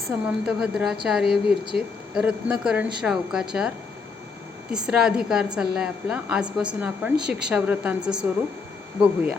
समंतभद्राचार्य विरचित रत्नकरण श्रावकाचार तिसरा अधिकार चाललाय आपला। आजपासून आपण शिक्षाव्रतांचं स्वरूप बघूया।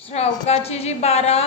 श्रावकाची जी 12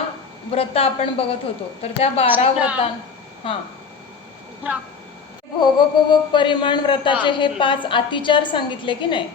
व्रत आपण बघत होतो, तर त्या 12 व्रतां भोगोपभोग परिमाण व्रताचे हे 5 अतिचार सांगितले की नाही।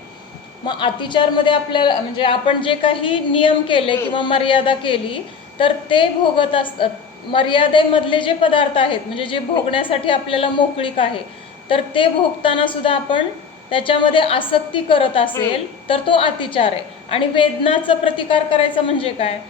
मग अतिचार मध्ये आपल्याला म्हणजे आपण जे काही नियम केले किंवा मर्यादा केली तर ते भोगत असतात। मर्यादेमधले जे पदार्थ आहेत म्हणजे जे भोगण्यासाठी आपल्याला मोकळीक आहे, तर ते भोगताना सुद्धा आपण त्याच्यामध्ये आसक्ती करत असेल तर तो अतिचार आहे। आणि वेदनाचा प्रतिकार करायचा म्हणजे काय,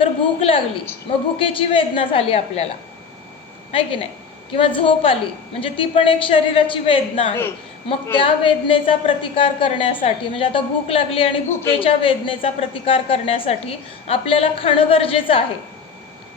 तर भूक लागली मग भुकेची वेदना झाली आपल्याला, आहे की नाही, किंवा झोप आली म्हणजे ती पण एक शरीराची वेदना आहे। मग त्या वेदनेचा प्रतिकार करण्यासाठी म्हणजे आता भूक लागली आणि भुकेच्या वेदनेचा प्रतिकार करण्यासाठी आपल्याला खाणं गरजेचं आहे।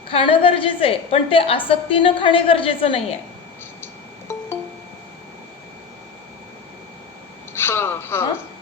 खाणं गरजेचं आहे, पण ते आसक्तीनं खाणे गरजेचं नाही आहे।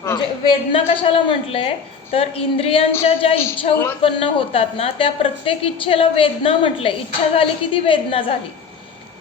म्हणजे वेदना कशाला म्हटलंय, तर इंद्रियांच्या ज्या इच्छा उत्पन्न होतात ना, त्या प्रत्येक इच्छेला वेदना म्हटलंय। इच्छा झाली की ती वेदना झाली,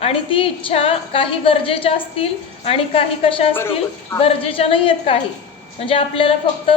आणि ती इच्छा काही गरजेच्या असतील आणि काही कशा असतील, गरजेच्या नाही आहेत काही। म्हणजे आपल्याला फक्त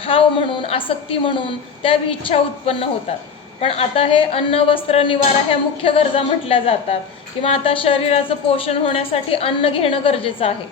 हाव म्हणून आसक्ती म्हणून त्या इच्छा उत्पन्न होतात। पण आता हे अन्न वस्त्र निवारा ह्या मुख्य गरजा म्हटल्या जातात, किंवा आता शरीराचं पोषण होण्यासाठी अन्न घेणं गरजेचं आहे।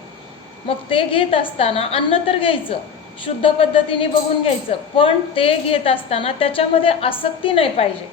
मग ते घेत असताना अन्न तर घ्यायचं, शुद्ध पद्धतीने बघून घ्यायचं, पण ते घेत असताना त्याच्यामध्ये आसक्ती नाही पाहिजे।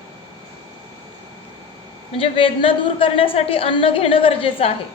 म्हणजे वेदना दूर करण्यासाठी अन्न घेणं गरजेचं आहे।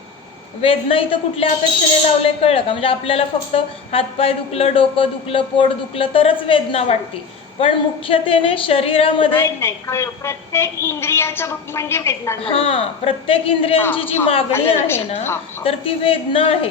वेदना इथं कुठल्या अपेक्षेने लावले कळलं का, म्हणजे आपल्याला फक्त हातपाय दुखलं, डोकं दुखलं, पोट दुखलं तरच वेदना वाटते, पण मुख्यतेने शरीरामध्ये प्रत्येक इंद्रियाचं म्हणजे वेदना। प्रत्येक इंद्रियांची जी मागणी आहे ना, तर ती वेदना आहे।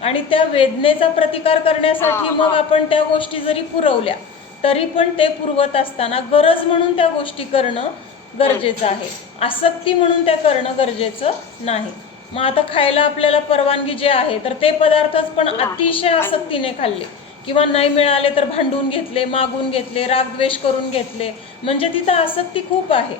आणि त्या वेदनेचा प्रतिकार करण्यासाठी मग आपण त्या गोष्टी जरी पुरवल्या तरी पण ते पुरवत असताना गरज म्हणून त्या गोष्टी करणं गरजेचं आहे, आसक्ती म्हणून त्या करणं गरजेचं नाही। मग आता खायला आपल्याला परवानगी जे आहे, तर ते पदार्थच पण अतिशय आसक्तीने खाल्ले किंवा नाही मिळाले तर भांडून घेतले, मागून घेतले, रागद्वेष करून घेतले, म्हणजे तिथं आसक्ती खूप आहे।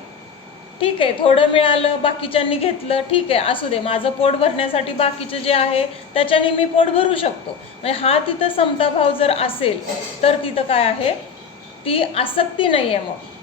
ठीक आहे, थोडं मिळालं, बाकीच्यांनी घेतलं, ठीक आहे, असू दे, माझं पोट भरण्यासाठी बाकीचं जे आहे त्याच्याने मी पोट भरू शकतो। म्हणजे हा तिथं समताभाव जर असेल तर तिथं काय आहे, ती आसक्ती नाही आहे। मग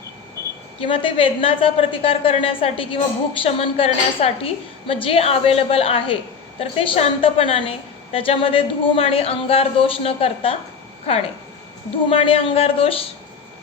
किंवा ते वेदनाचा प्रतिकार करण्यासाठी किंवा भूक शमन करण्यासाठी मग जे अवेलेबल आहे तर ते शांतपणाने त्याच्यामध्ये धूम आणि अंगार दोष न करता खाणे। धूम आणि अंगार दोष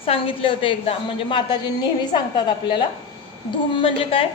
सांगितले होते एकदा, म्हणजे माताजी नेहमी सांगतात आपल्याला। धूम म्हणजे काय,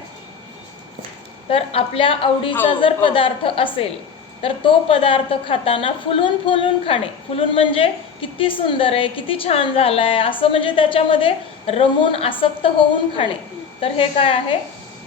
तर आपल्या आवडीचा जर पदार्थ असेल तर तो पदार्थ खाताना फुलून फुलून खाणे। फुलून म्हणजे किती सुंदर आहे, किती छान झालाय असं, म्हणजे त्याच्यामध्ये रमून आसक्त होऊन खाणे, तर हे काय आहे,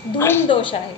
धूम दोष आहे।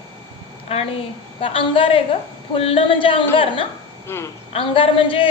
आणि अंगार आहे ग, फुलणं म्हणजे अंगार ना, अंगार म्हणजे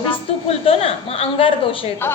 विस्तू फुलतो ना, मग अंगार दोष येतो,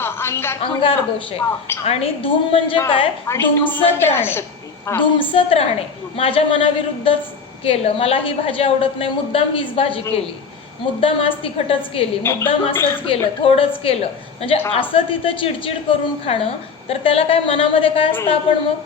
अंगार दोष आहे। आणि धूम म्हणजे काय, धुमसत राहणे, धुमसत राहणे, माझ्या मनाविरुद्धच केलं, मला ही भाजी आवडत नाही, मुद्दाम हीच भाजी केली, मुद्दाम आज तिखटच केली, मुद्दाम असंच केलं, थोडंच केलं, म्हणजे असं तिथं चिडचिड करून खाणं, तर त्याला काय मनामध्ये काय असतं, आपण मग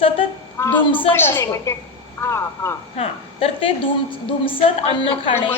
सतत धुमसत असतो। तर ते धुमसत अन्न खाणे,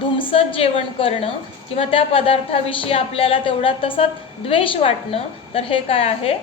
धुमसत जेवण करणं, किंवा त्या पदार्थाविषयी आपल्याला तेवढा तसाच द्वेष वाटणं, तर हे काय आहे,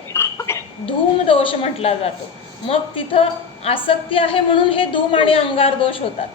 धूम दोष म्हटला जातो। मग तिथं आसक्ती आहे म्हणून हे धूम आणि अंगार दोष होतात।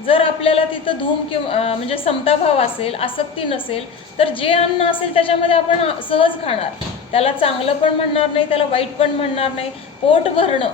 जर आपल्याला तिथं धूम किंवा म्हणजे समताभाव असेल, आसक्ती नसेल, तर जे अन्न असेल त्याच्यामध्ये आपण सहज खाणार, त्याला चांगलं पण म्हणणार नाही, त्याला वाईट पण म्हणणार नाही। पोट भरणं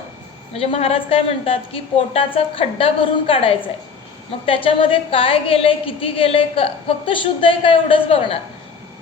म्हणजे महाराज काय म्हणतात की पोटाचा खड्डा भरून काढायचा आहे। मग त्याच्यामध्ये काय गेलंय, किती गेलंय, फक्त शुद्ध आहे का एवढंच बघणार,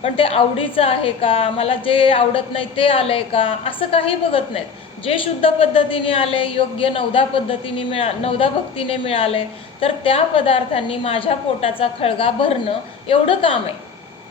पण ते आवडीचं आहे का, मला जे आवडत नाही ते आलंय का, असं काही बघत नाहीत। जे शुद्ध पद्धतीने आले, योग्य नवधा पद्धतीने नवधा भक्तीने मिळाले, तर त्या पदार्थांनी माझ्या पोटाचा खळगा भरणं एवढं काम आहे।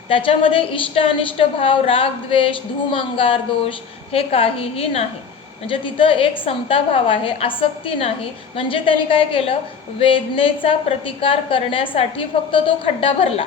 त्याच्यामध्ये इष्ट अनिष्ट भाव, राग द्वेष, धूम अंगार दोष हे काहीही नाही। म्हणजे तिथं एक समताभाव आहे, आसक्ती नाही। म्हणजे त्यांनी काय केलं, वेदनेचा प्रतिकार करण्यासाठी फक्त तो खड्डा भरला,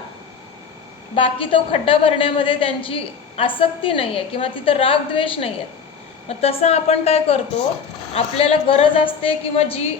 बाकी तो खड्डा भरण्यामध्ये त्यांची आसक्ती नाही आहे किंवा तिथं राग द्वेष नाही आहे। मग तसं आपण काय करतो, आपल्याला गरज असते किंवा जी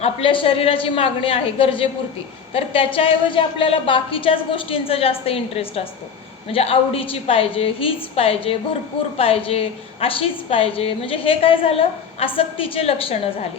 आपल्या शरीराची मागणी आहे गरजेपुरती, तर त्याच्याऐवजी आपल्याला बाकीच्याच गोष्टींचा जास्त इंटरेस्ट असतो. म्हणजे आवडीची पाहिजे, हीच पाहिजे, भरपूर पाहिजे, अशीच पाहिजे. म्हणजे हे काय झालं, आसक्तीचे लक्षणं झाली.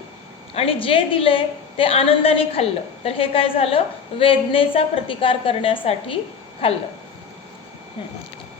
आणि जे दिले ते आनंदाने खाल्लं, तर हे काय झालं, वेदनेचा प्रतिकार करण्यासाठी खाल्लं.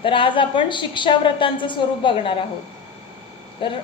तर आज आपण शिक्षाव्रतांचं स्वरूप बघणार आहोत. तर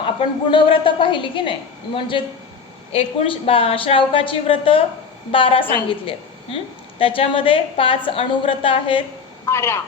आपण गुणव्रत पाहिली की नाही, म्हणजे एकूण श्रावकाची व्रत 12 सांगितली आहेत. त्याच्यामध्ये 5 अणुव्रत आहेत,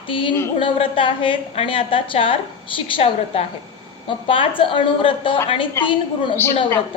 3 गुणव्रत आहेत आणि आता 4 शिक्षाव्रत आहेत. मग 5 अणुव्रत आणि 3 गुणव्रत.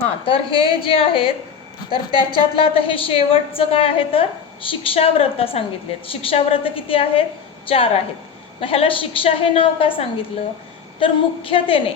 हां, तर हे जे आहेत, तर त्याच्यातलं आता हे शेवटचं काय आहे, तर शिक्षाव्रत सांगितलेत. शिक्षाव्रत किती आहेत, 4 आहेत. मग ह्याला शिक्षा हे नाव का सांगितलं, तर मुख्यतेने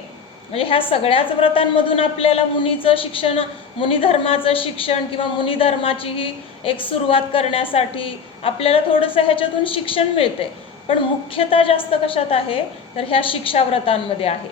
म्हणजे ह्या सगळ्याच व्रतांमधून आपल्याला मुनीचं शिक्षण, मुनिधर्माचं शिक्षण किंवा मुनिधर्माची ही एक सुरुवात करण्यासाठी आपल्याला थोडंसं ह्याच्यातून शिक्षण मिळते. पण मुख्यतः जास्त कशात आहे, तर ह्या शिक्षाव्रतांमध्ये आहे.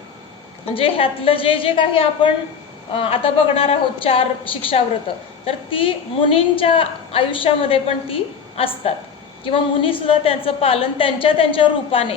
म्हणजे ह्यातलं जे जे काही आपण आता बघणार आहोत 4 शिक्षाव्रत, तर ती मुनींच्या आयुष्यामध्ये पण ती असतात किंवा मुनीसुद्धा त्यांचं पालन त्यांच्या त्यांच्या रूपाने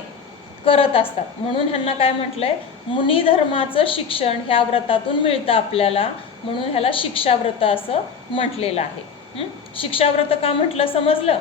करत असतात. म्हणून ह्यांना काय म्हटलंय, मुनिधर्माचं शिक्षण ह्या व्रतातून मिळतं आपल्याला, म्हणून ह्याला शिक्षाव्रत असं म्हटलेलं आहे. शिक्षाव्रत का म्हटलं समजलं,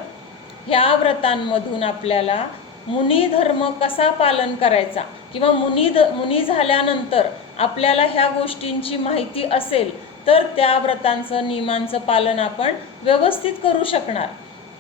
ह्या व्रतांमधून आपल्याला मुनिधर्म कसा पालन करायचा किंवा मुनी झाल्यानंतर आपल्याला ह्या गोष्टींची माहिती असेल तर त्या व्रतांचं नियमांचं पालन आपण व्यवस्थित करू शकणार.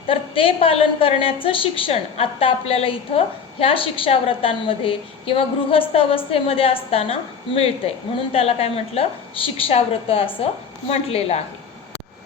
तर ते पालन करण्याचं शिक्षण आत्ता आपल्याला इथं ह्या शिक्षाव्रतांमध्ये किंवा गृहस्थ अवस्थेमध्ये असताना मिळतंय, म्हणून त्याला काय म्हटलं, शिक्षाव्रत असं म्हटलेलं आहे.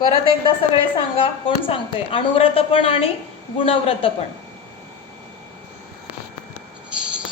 परत एकदा सगळे सांगा, कोण सांगतंय, अणुव्रत पण आणि गुणव्रत पण.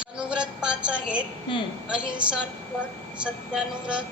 अनुव्रत 5 आहेत. अहिंसानुव्रत, सत्यानुव्रत,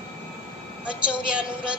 अचौर्यानुव्रत,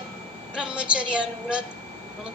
ब्रह्मचर्यानुव्रत,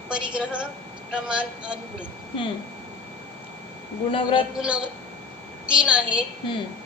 परिग्रह, प्रमाण अनुव्रत. गुणव्रत 3 आहेत.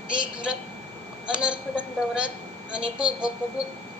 दिग्व्रत, अनर्थदंडव्रत आणि भोग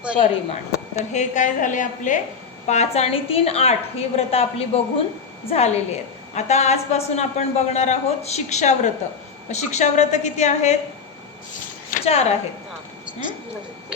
परिमाण. तर हे काय झाले आपले 5 आणि 3 8 ही व्रत आपली बघून झालेली आहेत. आता आजपासून आपण बघणार आहोत शिक्षाव्रत. शिक्षाव्रत किती आहेत, 4 आहेत.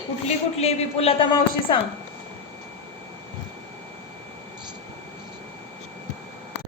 कुठली कुठली, विपुलता मावशी सांग.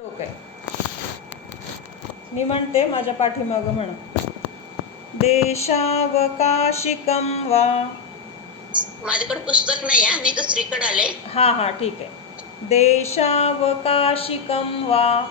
ओके, मी म्हणते माझ्या पाठीमागं म्हणा. देशावकाशिकं वा, माझ्याकडे पुस्तक नाही आहे, मी दुसरीकडे आले. हा ठीक आहे. देशावकाशिकं वा,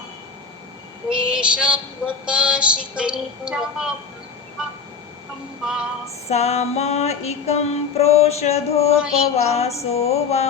सामायिकं प्रोषधोपवासो वा,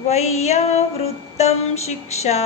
वैयावृत्तं शिक्षा,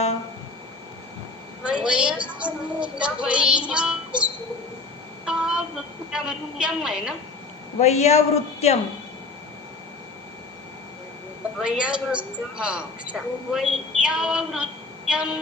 वैयावृत्त्यं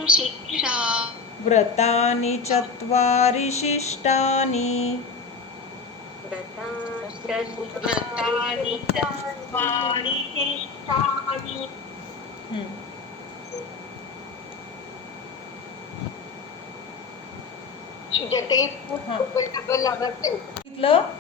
शिक्षा, व्रतानि चत्वारि शिष्टानि,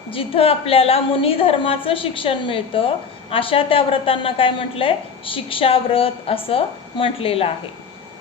जिथं आपल्याला मुनिधर्माचं शिक्षण मिळतं अशा त्या व्रतांना काय म्हटलंय, शिक्षाव्रत असं म्हटलेलं आहे.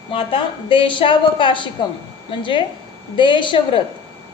मग आता देशावकाशिकम म्हणजे देशव्रत,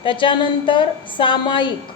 त्याच्यानंतर सामायिक,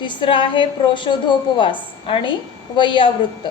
तिसरं आहे प्रोषधोपवास आणि वैयावृत्त.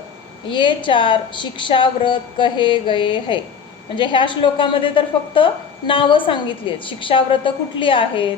ये 4 शिक्षाव्रत कहे गए है. म्हणजे ह्या श्लोकामध्ये तर फक्त नावं सांगितली आहेत. शिक्षाव्रत कुठली आहेत,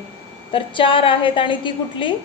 तर 4 आहेत आणि ती कुठली,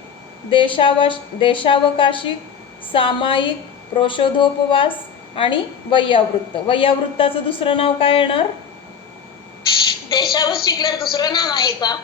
देशावकाशिक, सामायिक, प्रोषधोपवास आणि वैयावृत्त. वैयावृत्ताचं दुसरं नाव काय येणार, देशावकाशिकला दुसरं नाव आहे का,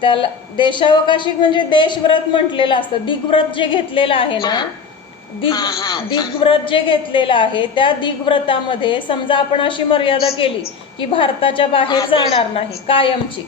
त्याला देशावकाशिक म्हणजे देशव्रत म्हटलेलं असतं. दिग्व्रत जे घेतलेलं आहे ना, दिग्व्रत जे घेतलेलं आहे त्या दिग्व्रतामध्ये समजा आपण अशी मर्यादा केली की भारताच्या बाहेर जाणार नाही कायमची,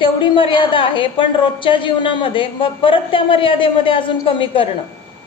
तेवढी मर्यादा आहे. पण रोजच्या जीवनामध्ये मग परत त्या मर्यादेमध्ये अजून कमी करणं,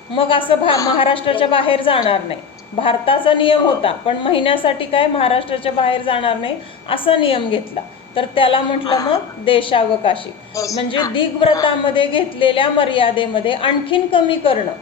मग असं महाराष्ट्राच्या बाहेर जाणार नाही, भारताचा नियम होता पण महिन्यासाठी काय महाराष्ट्राच्या बाहेर जाणार नाही असा नियम घेतला, तर त्याला म्हटलं मग देशावकाशी. म्हणजे दिग्व्रतामध्ये घेतलेल्या मर्यादेमध्ये आणखीन कमी करणं.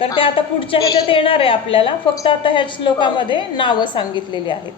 तर ते आता पुढच्या ह्याच्यात येणार आहे आपल्याला, फक्त आता ह्या श्लोकामध्ये नावं सांगितलेली आहेत.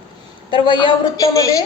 तर वैयावृत्तामध्ये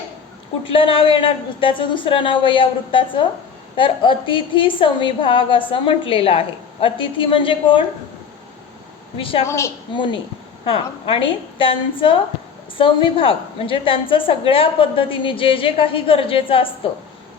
कुठलं नाव येणार, त्याचं दुसरं नाव वैयावृत्ताचं, तर अतिथी संविभाग असं म्हटलेलं आहे. अतिथी म्हणजे कोण, विशाखा मुनी. आणि त्यांचं संविभाग म्हणजे त्यांचं सगळ्या पद्धतीने जे जे काही गरजेचं असतं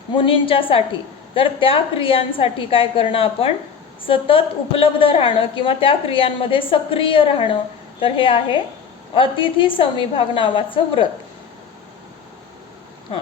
मुनींच्यासाठी, तर त्या क्रियांसाठी काय करणं, आपण सतत उपलब्ध राहणं किंवा त्या क्रियांमध्ये सक्रिय राहणं. तर हे आहे अतिथी संविभाग नावाचं व्रत.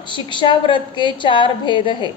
शिक्षा व्रत के 4 भेद है,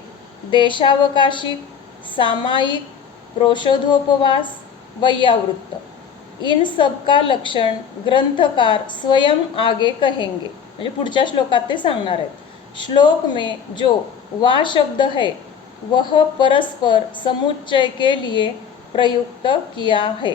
देशावकाशिक, सामायिक, प्रोषधोपवास, वैयावृत्त. इन सबका लक्षण ग्रंथकार स्वयं आगे कहेंगे. म्हणजे पुढच्या श्लोकात ते सांगणार आहेत. श्लोक में जो वा शब्द है वह परस्पर समुच्चय के लिए प्रयुक्त किया है.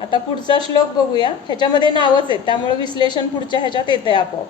आता पुढचा श्लोक बघूया. ह्याच्यामध्ये नावच आहे त्यामुळे विश्लेषण पुढच्या ह्याच्यात येतंय आपोआप.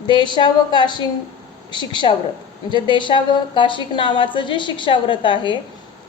देशावकाशिक शिक्षाव्रत म्हणजे देशावकाशिक नावाचं जे शिक्षाव्रत आहे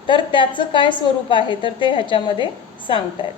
तर त्याचं काय स्वरूप आहे तर ते ह्याच्यामध्ये सांगतायत.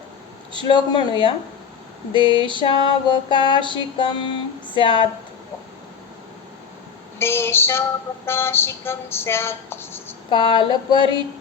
श्लोक म्हणूया. देशावकाशिकं स्यात्, देशावकाशिकं स्यात्, कालपरिच्छेदनेन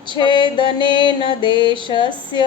देशस्य,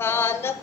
कालपरिच्छेदनेन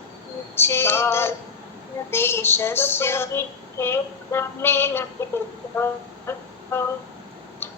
देशस्य,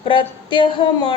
प्रत्यहमणुव्रतानां,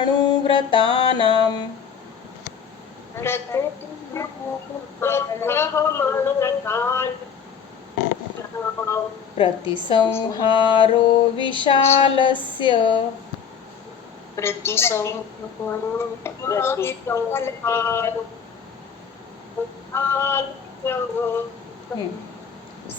प्रतिसंहारो विशालस्य,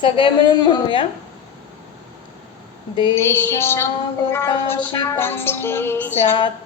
सगळे मिळून म्हणूया. देशावकाशिकं स्यात्,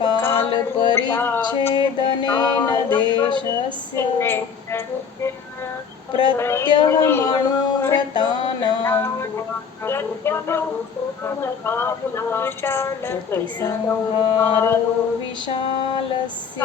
कालपरिच्छेदनेन देशस्य, प्रत्यहमणुव्रतानां, प्रतिसंहारो विशालस्य.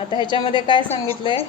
आता ह्याच्यामध्ये काय सांगितलंय,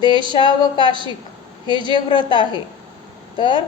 देशावकाशिक हे जे व्रत आहे तर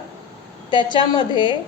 त्याच्यामध्ये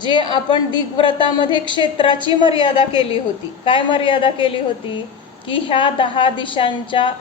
जे आपण दिग्व्रतामध्ये क्षेत्राची मर्यादा केली होती, काय मर्यादा केली होती की ह्या 10 दिशांच्या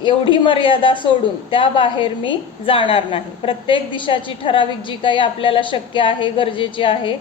एवढी मर्यादा सोडून त्या बाहेर मी जाणार नाही. प्रत्येक दिशाची ठराविक जी काही आपल्याला शक्य आहे गरजेची आहे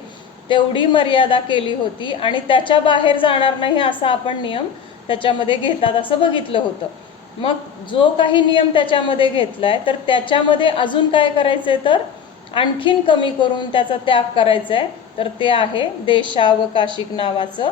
तेवढी मर्यादा केली होती आणि त्याच्या बाहेर जाणार नाही असा आपण नियम त्याच्यामध्ये घेतात असं बघितलं होतं. मग जो काही नियम त्याच्यामध्ये घेतलाय तर त्याच्यामध्ये अजून काय करायचं आहे तर आणखीन कमी करून त्याचा त्याग करायचा आहे, तर ते आहे देशावकाशिक नावाचं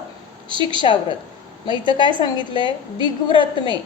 शिक्षाव्रत. मग इथं काय सांगितलंय, दिग्व्रत में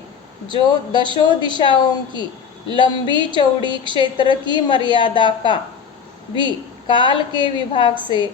जो दशो दिशाओं की लंबी चौड़ी क्षेत्र की मर्यादा का भी काल के विभाग से,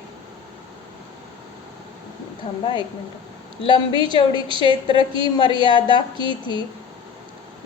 थांबा एक मिनट, लंबी चौड़ी क्षेत्र की मर्यादा की थी,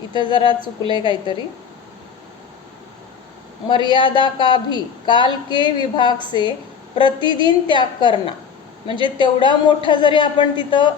इथं जरा चुकले काहीतरी, मर्यादा का भी काल के विभाग से प्रतिदिन त्याग करना. म्हणजे तेवढा मोठा जरी आपण तिथं,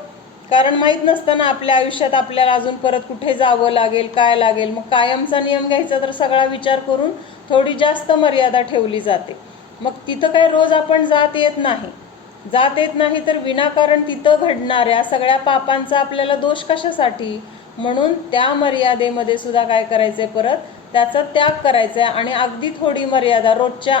कारण माहीत नसतं ना आपल्या आयुष्यात आपल्याला अजून परत कुठे जावं लागेल काय लागेल, मग कायमचा नियम घ्यायचा तर सगळा विचार करून थोडी जास्त मर्यादा ठेवली जाते. मग तिथं काय रोज आपण जात येत नाही तर विनाकारण तिथं घडणाऱ्या सगळ्या पापांचा आपल्याला दोष कशासाठी, म्हणून त्या मर्यादेमध्ये सुद्धा काय करायचंय परत त्याचा त्याग करायचा आहे. आणि अगदी थोडी मर्यादा रोजच्या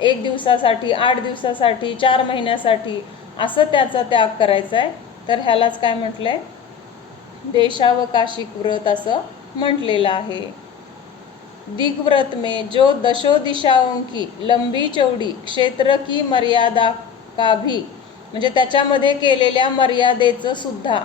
1 दिवसासाठी 8 दिवसासाठी 4 महिन्यासाठी असं त्याचा त्याग करायचा आहे. तर ह्यालाच काय म्हटलंय, देशावकाशिक व्रत असं म्हटलेलं आहे. दिग्व्रत में जो दशो दिशाओं की लंबी चौड़ी क्षेत्र की मर्यादा का भी म्हणजे त्याच्यामध्ये केलेल्या मर्यादेचं सुद्धा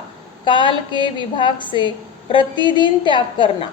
काल के विभाग से प्रतिदिन त्याग करना,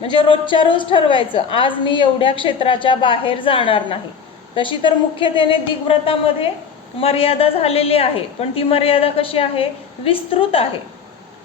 म्हणजे रोजच्या रोज ठरवायचं आज मी एवढ्या क्षेत्राच्या बाहेर जाणार नाही. तशी तर मुख्यतेने दिग्व्रतामध्ये मर्यादा झालेली आहे, पण ती मर्यादा कशी आहे, विस्तृत आहे.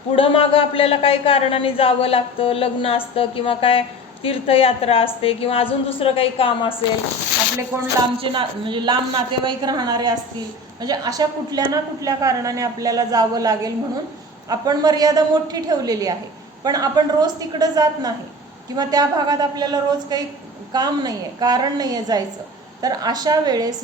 पुढं मागं आपल्याला काही कारणाने जावं लागतं, लग्न असतं किंवा काय तीर्थयात्रा असते किंवा अजून दुसरं काही काम असेल, आपले कोण लांबचे म्हणजे लांब नातेवाईक राहणारे असतील, म्हणजे अशा कुठल्या ना कुठल्या कारणाने आपल्याला जावं लागेल म्हणून आपण मर्यादा मोठी ठेवलेली आहे. पण आपण रोज तिकडं जात नाही किंवा त्या भागात आपल्याला रोज काही काम नाही आहे, कारण नाही आहे जायचं, तर अशा वेळेस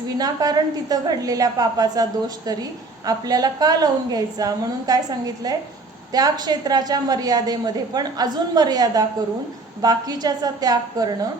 विनाकारण तिथं घडलेल्या पापाचा दोष तरी आपल्याला का लावून घ्यायचा, म्हणून काय सांगितलंय, त्या क्षेत्राच्या मर्यादेमध्ये पण अजून मर्यादा करून बाकीच्याचा त्याग करणं.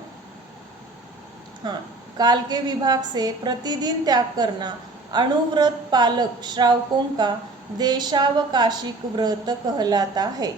हां, काल के विभाग से प्रतिदिन त्याग करना अणुव्रत पालक श्रावकों का देशावकाशिक व्रत कहलाता है.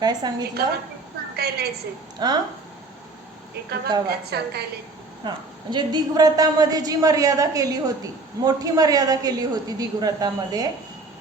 काय सांगितलं, हां, म्हणजे दिग्व्रतामध्ये जी मर्यादा केली होती, मोठी मर्यादा केली होती दिग्व्रतामध्ये,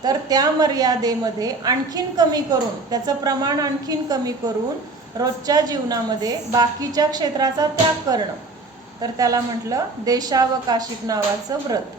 तर त्या मर्यादेमध्ये आणखीन कमी करून, त्याचं प्रमाण आणखीन कमी करून रोजच्या जीवनामध्ये बाकीच्या क्षेत्राचा त्याग करणं, तर त्याला म्हटलं देशावकाशिक नावाचं व्रत.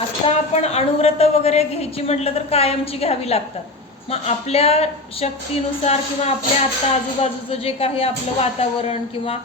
आता आपण अणुव्रत वगैरे घ्यायची म्हटलं तर कायमची घ्यावी लागतात. मग आपल्या शक्तीनुसार किंवा आपल्या आता आजूबाजूचं जे काही आपलं वातावरण किंवा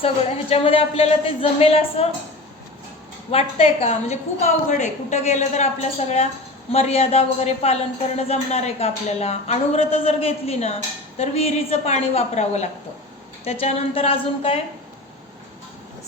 सगळं ह्याच्यामध्ये आपल्याला ते जमेल असं वाटतंय का, म्हणजे खूप अवघड आहे. कुठं गेलं तर आपल्या सगळ्या मर्यादा वगैरे पालन करणं जमणार आहे का आपल्याला. अणुव्रत जर घेतली ना तर विहिरीचं पाणी वापरावं लागतं. त्याच्यानंतर अजून काय,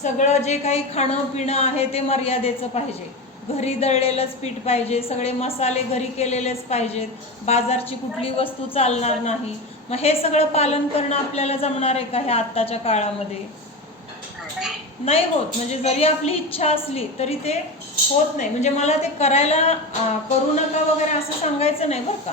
सगळं जे काही खाणं पिणं आहे ते मर्यादेचं पाहिजे, घरी दळलेलंच पीठ पाहिजे, सगळे मसाले घरी केलेलेच पाहिजेत, बाजारची कुठली वस्तू चालणार नाही. मग हे सगळं पालन करणं आपल्याला जमणार आहे का ह्या आत्ताच्या काळामध्ये, नाही होत. म्हणजे जरी आपली इच्छा असली तरी ते होत नाही. म्हणजे मला ते करायला करू नका वगैरे असं सांगायचं नाही बरं का.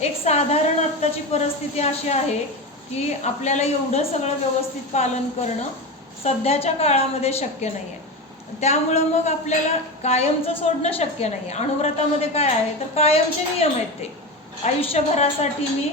एक साधारण आत्ताची परिस्थिती अशी आहे की आपल्याला एवढं सगळं व्यवस्थित पालन करणं सध्याच्या काळामध्ये शक्य नाही आहे. त्यामुळं मग आपल्याला कायमचं सोडणं शक्य नाही आहे. अणुव्रतामध्ये काय आहे तर कायमचे नियम आहेत, ते आयुष्यभरासाठी मी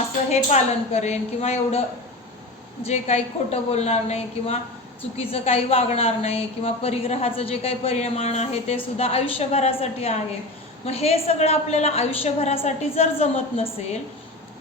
असं हे पालन करेन किंवा एवढं जे काही खोटं बोलणार नाही किंवा चुकीचं काही वागणार नाही किंवा परिग्रहाचं जे काही परिमाण आहे ते सुद्धा आयुष्यभरासाठी आहे. मग हे सगळं आपल्याला आयुष्यभरासाठी जर जमत नसेल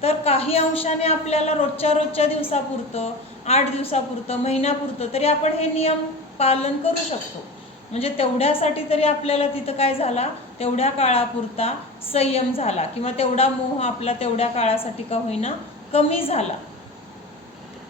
तर काही अंशाने आपल्याला रोजच्या दिवसापुरतं, 8 दिवसापुरतं, महिन्यापुरतं तरी आपण हे नियम पालन करू शकतो. म्हणजे तेवढ्यासाठी तरी आपल्याला तिथं काय झाला, तेवढ्या काळापुरता संयम झाला किंवा तेवढा मोह आपला तेवढ्या काळासाठी का होईना कमी झाला.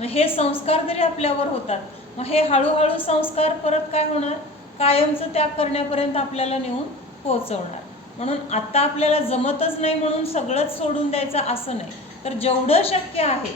हे संस्कार तरी आपल्यावर होतात. मग हे हळूहळू संस्कार परत काय होणार, कायमचं त्याग करण्यापर्यंत आपल्याला नेऊन पोहोचवणार. म्हणून आता आपल्याला जमतच नाही म्हणून सगळंच सोडून द्यायचं असं नाही, तर जेवढं शक्य आहे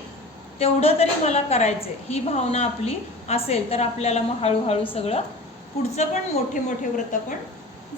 तेवढं तरी मला करायचंय ही भावना आपली असेल तर आपल्याला मग हळूहळू सगळं पुढचं पण मोठे मोठे व्रत पण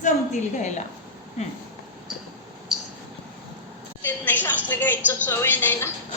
जमतील घ्यायला.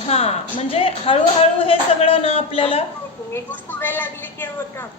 हां, म्हणजे हळूहळू हे सगळं ना आपल्याला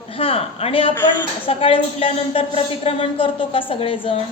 हां. आणि आपण सकाळी उठल्यानंतर प्रतिक्रमण करतो का सगळेजण,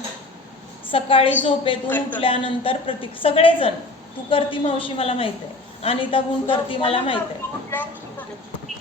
सकाळी झोपेतून उठल्यानंतर सगळेजण, तू करती मावशी मला माहित आहे, अनिता गुण करती मला माहित आहे,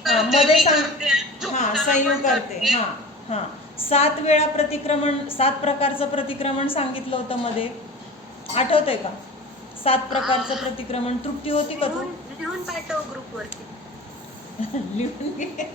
हां मध्ये सांग, हां संयू करते, हां हां 7 वेळा प्रतिक्रमण, 7 प्रकारचं प्रतिक्रमण सांगितलं होतं मध्ये, आठवतंय का? 7 प्रकारचं प्रतिक्रमण. तृप्ती होती का तू? लिहून पाठव ग्रुपवरती. लिहून घे.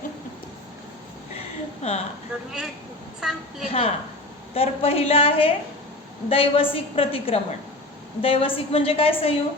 हां हां, तर पहिलं आहे दैवसिक प्रतिक्रमण. दैवसिक म्हणजे काय संयू?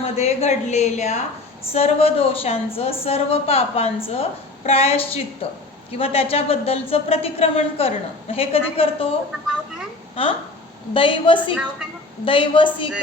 मध्ये घडलेल्या सर्व दोषांचं, सर्व पापांचं प्रायश्चित्त किंवा त्याच्याबद्दलचं प्रतिक्रमण करणं. हे कधी करतो? हां, दैवसिक. दैवसिक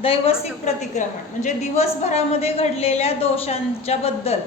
दैवसिक प्रतिक्रमण म्हणजे दिवसभरामध्ये घडलेल्या दोषांच्या बद्दल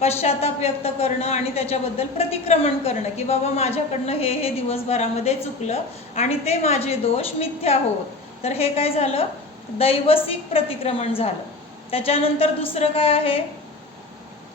पश्चाताप व्यक्त करणं आणि त्याच्याबद्दल प्रतिक्रमण करणं की बाबा माझ्याकडनं हे हे दिवसभरामध्ये चुकलं आणि ते माझे दोष मिथ्या होत. तर हे काय झालं, दैवसिक प्रतिक्रमण झालं. त्याच्यानंतर दुसरं काय आहे?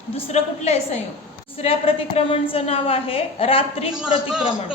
दुसरं कुठलं आहे संयोग? दुसऱ्या प्रतिक्रमणचं नाव आहे रात्रिक प्रतिक्रमण.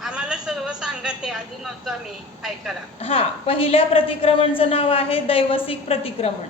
आम्हाला सर्व सांगा, ते आधी नव्हतं आम्ही ऐकायला. हा, पहिल्या प्रतिक्रमणचं नाव आहे दैवसिक प्रतिक्रमण.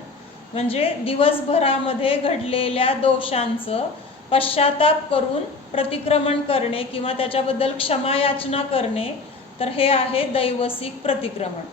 म्हणजे दिवसभरामध्ये घडलेल्या दोषांचं पश्चाताप करून प्रतिक्रमण करणे किंवा त्याच्याबद्दल क्षमायाचना करणे, तर हे आहे दैवसिक प्रतिक्रमण.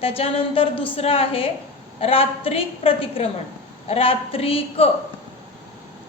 त्याच्यानंतर दुसरं आहे रात्रिक प्रतिक्रमण. रात्रिक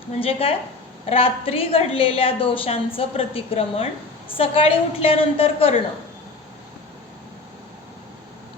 म्हणजे काय? रात्री घडलेल्या दोषांचं प्रतिक्रमण सकाळी उठल्यानंतर करणं.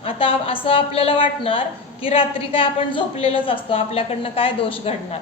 आता असं आपल्याला वाटणार की रात्री काय आपण झोपलेलोच असतो, आपल्याकडनं काय दोष घडणार?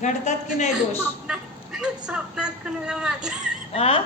घडतात की नाही दोष? स्वप्नात कुणाला माझं आ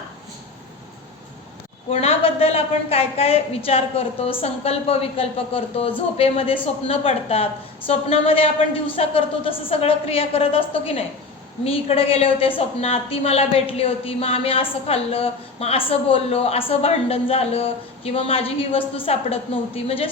कोणाबद्दल आपण काय काय विचार करतो, संकल्प विकल्प करतो, झोपेमध्ये स्वप्न पडतात, स्वप्नामध्ये आपण दिवसा करतो तसं सगळं क्रिया करत असतो की नाही? मी इकडे गेले होते स्वप्नात, ती मला भेटली होती, मग आम्ही असं खाल्लं, मग असं बोललो, असं भांडण झालं, किंवा माझी ही वस्तू सापडत नव्हती. म्हणजे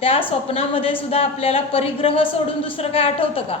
त्या स्वप्नामध्ये सुद्धा आपल्याला परिग्रह सोडून दुसरं काय आठवतं का?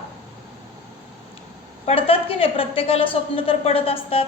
पडतात की नाही? प्रत्येकाला स्वप्न तर पडत असतात,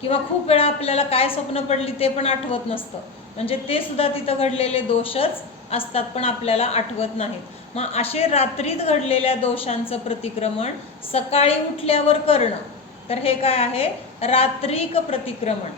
किंवा खूप वेळा आपल्याला काय स्वप्न पडली ते पण आठवत नसतं. म्हणजे ते सुद्धा तिथं घडलेले दोषच असतात, पण आपल्याला आठवत नाहीत. मग असे रात्रीत घडलेल्या दोषांचं प्रतिक्रमण सकाळी उठल्यावर करणं, तर हे काय आहे? रात्रिक प्रतिक्रमण.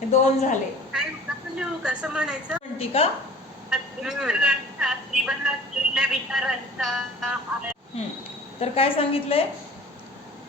हे दोन झाले. कसं म्हणायचं? म्हणती का? तर काय सांगितलंय?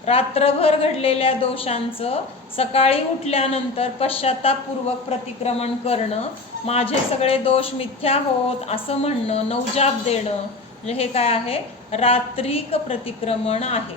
रात्रभर घडलेल्या दोषांचं सकाळी उठल्यानंतर पश्चातापपूर्वक प्रतिक्रमण करणं, माझे सगळे दोष मिथ्या होत असं म्हणणं, नवजाप देणं, म्हणजे हे काय आहे? रात्रिक प्रतिक्रमण आहे.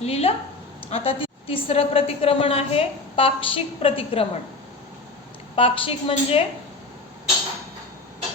लिहिलं? आता तिसरं प्रतिक्रमण आहे पाक्षिक प्रतिक्रमण. पाक्षिक म्हणजे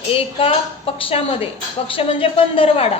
एका पक्षामध्ये, पक्ष म्हणजे पंधरवाडा,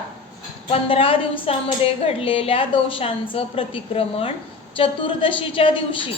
15 दिवसामध्ये घडलेल्या दोषांचं प्रतिक्रमण चतुर्दशीच्या दिवशी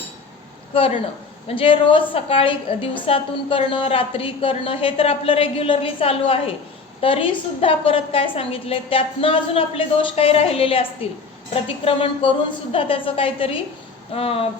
करणं. म्हणजे रोज सकाळी दिवसातून करणं, रात्री करणं, हे तर आपलं रेग्युलरली चालू आहे. तरी सुद्धा परत काय सांगितले? त्यातनं अजून आपले दोष काही राहिलेले असतील, प्रतिक्रमण करून सुद्धा त्याचं काहीतरी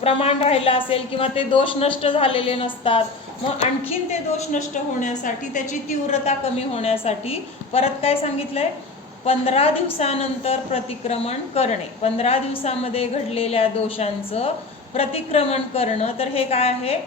प्रमाण राहिलं असेल, किंवा ते दोष नष्ट झालेले नसतात, मग आणखीन ते दोष नष्ट होण्यासाठी, त्याची तीव्रता कमी होण्यासाठी परत काय सांगितलंय? 15 दिवसानंतर प्रतिक्रमण करणे. 15 दिवसामध्ये घडलेल्या दोषांचं प्रतिक्रमण करणं, तर हे काय आहे?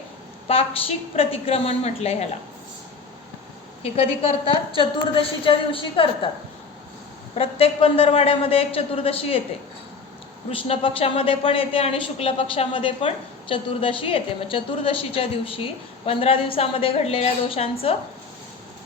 पाक्षिक प्रतिक्रमण म्हटलंय ह्याला. हे कधी करतात? चतुर्दशीच्या दिवशी करतात. प्रत्येक पंधरवाड्यामध्ये एक चतुर्दशी येते. कृष्ण पक्षामध्ये पण येते आणि शुक्ल पक्षामध्ये पण चतुर्दशी येते. मग चतुर्दशीच्या दिवशी 15 दिवसामध्ये घडलेल्या दोषांचं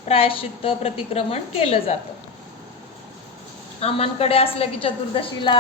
प्रायश्चित्त प्रतिक्रमण केलं जातं. आम्हांकडे असलं की चतुर्दशीला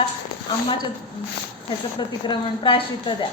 आम्हा ह्याचं प्रतिक्रमण प्रायश्चित्त द्या,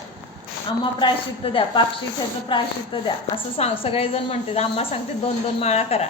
आम्हा प्रायश्चित्त द्या, पाक्षिक ह्याचं प्रायश्चित्त द्या असं सगळेजण म्हणतात. आम्हा सांगते 2-2 माळा करा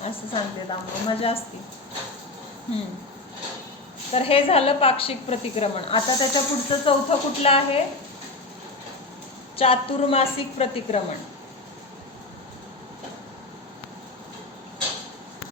असं सांगतात आम्हा, मजा असते. तर हे झालं पाक्षिक प्रतिक्रमण. आता त्याच्या पुढचं चौथं कुठलं आहे? चातुर्मासिक प्रतिक्रमण.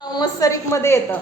संवत्सरिक मध्ये येतं.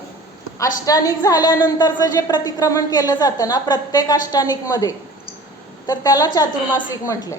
अष्टानिक झाल्यानंतरचं जे प्रतिक्रमण केलं जातं ना प्रत्येक अष्टानिक मध्ये, तर त्याला चातुर्मासिक म्हटलंय.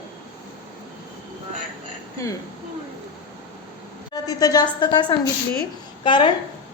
तिथं जास्त का सांगितली? कारण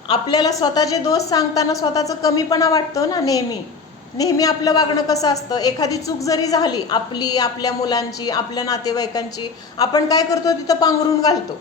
आपल्याला स्वतःचे दोष सांगताना स्वतःचं कमीपणा वाटतो ना. नेहमी आपलं वागणं कसं असतं? एखादी चूक जरी झाली आपली, आपल्या मुलांची, आपल्या नातेवाईकांची, आपण काय करतो? तिथं पांघरून घालतो.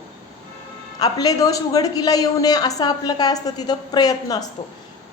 आपले दोष उघडकीला येऊ नये असा आपलं काय असतं? तिथं प्रयत्न असतो.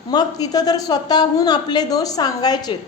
मग तिथं तर स्वतःहून आपले दोष सांगायचेत.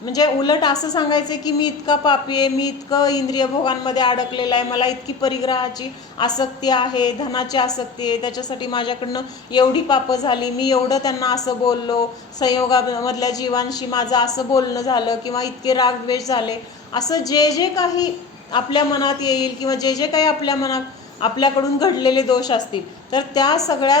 म्हणजे उलट असं सांगायचे की मी इतका पापी आहे, मी इतकं इंद्रिय भोगांमध्ये अडकलेला आहे, मला इतकी परिग्रहाची आसक्ती आहे, धनाची आसक्ती आहे, त्याच्यासाठी माझ्याकडनं एवढी पापं झाली, मी एवढं त्यांना असं बोललो, संयोगामधल्या जीवांशी माझं असं बोलणं झालं, किंवा इतके रागद्वेष झाले, असं जे जे काही आपल्या मनात येईल, किंवा जे जे काही आपल्या मनात आपल्याकडून घडलेले दोष असतील, तर त्या सगळ्या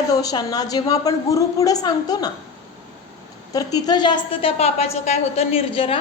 दोषांना जेव्हा आपण गुरुपुढं सांगतो ना, तर तिथं जास्त त्या पापाचं काय होतं? निर्जरा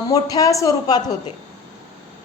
मोठ्या स्वरूपात होते.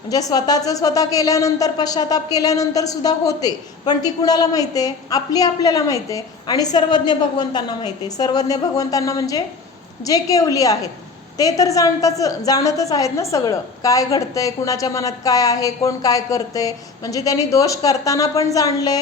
म्हणजे स्वतःचं स्वतः केल्यानंतर पश्चाताप केल्यानंतर सुद्धा होते, पण ती कुणाला माहिती आहे? आपल्याला माहिती आहे. आणि सर्वज्ञ भगवंतांना माहिती आहे. सर्वज्ञ भगवंतांना म्हणजे जे केवली आहेत ते तर जाणतच आहेत ना सगळं, काय घडतंय, कुणाच्या मनात काय आहे, कोण काय करतंय. म्हणजे त्यांनी दोष करताना पण जाणले,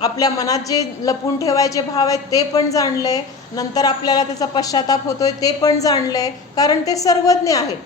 आपल्या मनात जे लपून ठेवायचे भाव आहेत ते पण जाणले, नंतर आपल्याला त्याचा पश्चाताप होतोय ते पण जाणले, कारण ते सर्वज्ञ आहेत,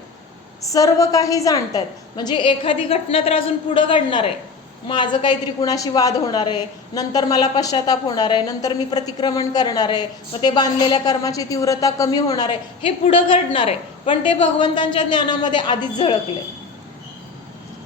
सर्व काही जाणत आहेत. म्हणजे एखादी घटना तर अजून पुढं घडणार आहे, माझं काहीतरी कुणाशी वाद होणार आहे, नंतर मला पश्चाताप होणार आहे, नंतर मी प्रतिक्रमण करणार आहे, मग ते बांधलेल्या कर्माची तीव्रता कमी होणार आहे, हे पुढं घडणार आहे. पण ते भगवंतांच्या ज्ञानामध्ये आधीच झळकले.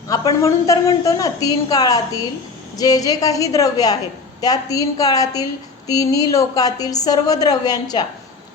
आपण म्हणून तर म्हणतो ना, 3 काळातील जे जे काही द्रव्य आहेत त्या 3 काळातील तिन्ही लोकातील सर्व द्रव्यांच्या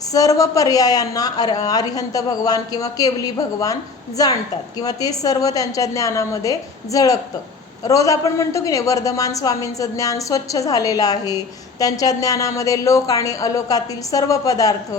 सर्व पर्यायांना अरिहंत भगवान किंवा केवली भगवान जाणतात, किंवा ते सर्व त्यांच्या ज्ञानामध्ये झळकतं. रोज आपण म्हणतो की नाही, वर्धमान स्वामींचं ज्ञान स्वच्छ झालेलं आहे, त्यांच्या ज्ञानामध्ये लोक आणि अलोकातील सर्व पदार्थ,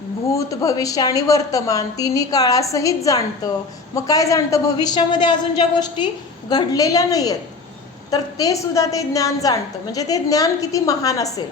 भूत भविष्य आणि वर्तमान तिन्ही काळासहित जाणतं. मग काय जाणतं? भविष्यामध्ये अजून ज्या गोष्टी घडलेल्या नाही आहेत तर ते सुद्धा ते ज्ञान जाणतं. म्हणजे ते ज्ञान किती महान असेल.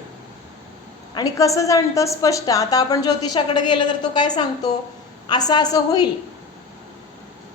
आणि कसं जाणतं? स्पष्ट. आता आपण ज्योतिषाकडे गेलं तर तो काय सांगतो? असं होईल.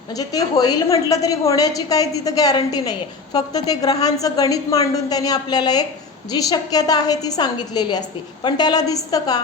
म्हणजे ते होईल म्हटलं तरी होण्याची काही तिथं गॅरंटी नाही आहे. फक्त ते ग्रहांचं गणित मांडून त्यांनी आपल्याला एक जी शक्यता आहे ती सांगितलेली असते. पण त्याला दिसतं का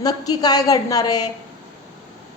नक्की काय घडणार आहे,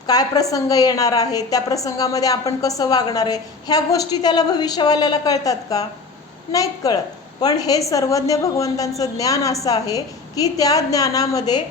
काय प्रसंग येणार आहे, त्या प्रसंगामध्ये आपण कसं वागणार आहे, ह्या गोष्टी त्याला भविष्यवाल्याला कळतात का? नाहीत कळत. पण हे सर्वज्ञ भगवंतांचं ज्ञान असं आहे की त्या ज्ञानामध्ये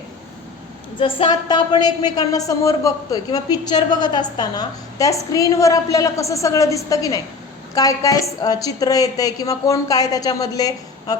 जसं आत्ता आपण एकमेकांना समोर बघतोय किंवा पिक्चर बघत असताना त्या स्क्रीनवर आपल्याला कसं सगळं दिसतं की नाही, काय काय चित्र येतंय किंवा कोण काय त्याच्यामधले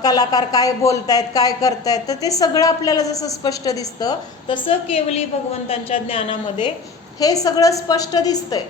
कलाकार काय बोलतायत, काय करतायत, तर ते सगळं आपल्याला जसं स्पष्ट दिसतं तसं केवली भगवंतांच्या ज्ञानामध्ये हे सगळं स्पष्ट दिसतंय.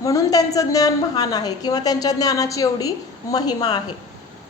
म्हणून त्यांचं ज्ञान महान आहे किंवा त्यांच्या ज्ञानाची एवढी महिमा आहे.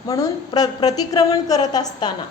म्हणून प्रतिक्रमण करत असताना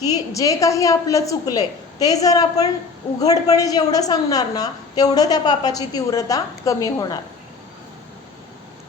की जे काही आपलं चुकलंय ते जर आपण उघडपणे जेवढं सांगणार ना तेवढं त्या पापाची तीव्रता कमी होणार.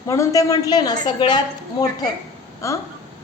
म्हणून ते म्हटले ना सगळ्यात मोठं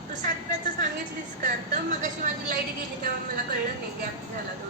तू सातव्याचं सांगितलीस का? तर मग अशी माझी लाईट गेली तेव्हा मला कळलं नाही गॅप झाला तो.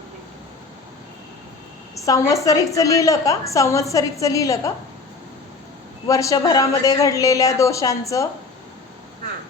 संवत्सरिकचं लिहिलं का? संवत्सरिकचं लिहिलं का? वर्षभरामध्ये घडलेल्या दोषांचं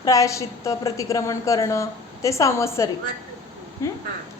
प्रायश्चित्त प्रतिक्रमण करणं ते संवत्सरिक.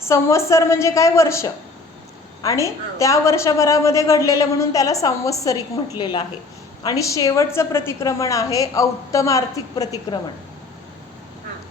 संवत्सर म्हणजे काय? वर्ष. आणि त्या वर्षभरामध्ये घडलेलं म्हणून त्याला संवत्सरिक म्हटलेलं आहे. आणि शेवटचं प्रतिक्रमण आहे औत्तम आर्थिक प्रतिक्रमण.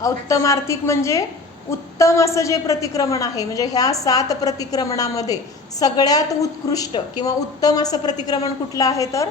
औत्तम आर्थिक म्हणजे उत्तम असं जे प्रतिक्रमण आहे. म्हणजे ह्या 7 प्रतिक्रमणामध्ये सगळ्यात उत्कृष्ट किंवा उत्तम असं प्रतिक्रमण कुठलं आहे तर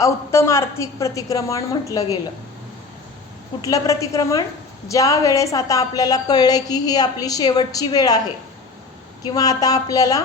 औत्तम आर्थिक प्रतिक्रमण म्हटलं गेलं. कुठलं प्रतिक्रमण? ज्या वेळेस आता आपल्याला कळलंय की ही आपली शेवटची वेळ आहे किंवा आता आपल्याला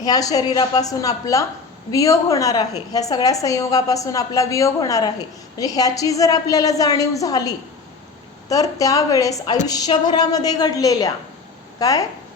ह्या शरीरापासून आपला वियोग होणार आहे, ह्या सगळ्या संयोगापासून आपला वियोग होणार आहे, म्हणजे ह्याची जर आपल्याला जाणीव झाली तर त्यावेळेस आयुष्यभरामध्ये घडलेल्या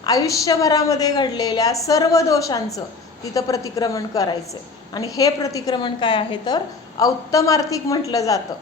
आयुष्यभरामध्ये घडलेल्या सर्व दोषांचं तिथं प्रतिक्रमण करायचं. आणि हे प्रतिक्रमण काय आहे तर औत्तम आर्थिक म्हटलं जातं.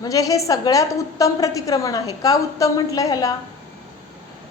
म्हणजे हे सगळ्यात उत्तम प्रतिक्रमण आहे. का उत्तम म्हटलं ह्याला?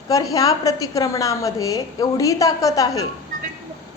तर ह्या प्रतिक्रमणामध्ये एवढी ताकद आहे.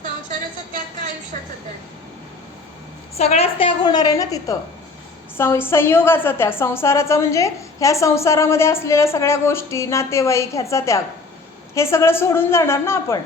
संसाराचा त्याग का आयुष्याचा त्याग? सगळ्याच त्याग होणार आहे ना तिथं. संयोगाचा त्याग. संसाराचा म्हणजे ह्या संसारामध्ये असलेल्या सगळ्या गोष्टी, नातेवाईक, ह्याचा त्याग. हे सगळं सोडून जाणार ना आपण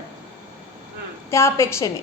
त्या अपेक्षेने.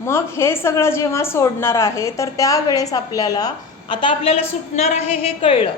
मग हे सगळं जेव्हा सोडणार आहे तर त्यावेळेस आपल्याला सुटणार आहे हे कळलं.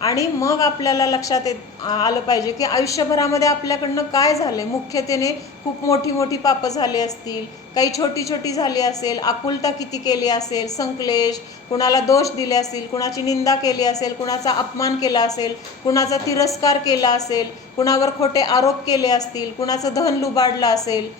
आणि मग आपल्याला लक्षात आलं पाहिजे की आयुष्यभरामध्ये आपल्याकडनं काय झालं. मुख्यतेने खूप मोठी मोठी पापं झाली असतील, काही छोटी छोटी झाली असेल, आकुलता किती केली असेल, संक्लेश, कुणाला दोष दिले असतील, कुणाची निंदा केली असेल, कुणाचा अपमान केला असेल, कुणाचा तिरस्कार केला असेल, कुणावर खोटे आरोप केले असतील, कुणाचं धन लुबाडलं असेल,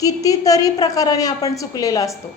कितीतरी प्रकाराने आपण चुकलेला असतो.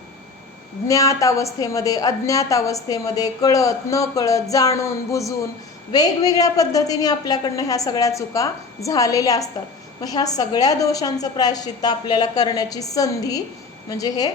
ज्ञात अवस्थेमध्ये, अज्ञात अवस्थेमध्ये, कळत न कळत, जाणून बुजून वेगवेगळ्या पद्धतीने आपल्याकडनं ह्या सगळ्या चुका झालेल्या असतात. मग ह्या सगळ्या दोषांचं प्रायश्चित्त आपल्याला करण्याची संधी म्हणजे हे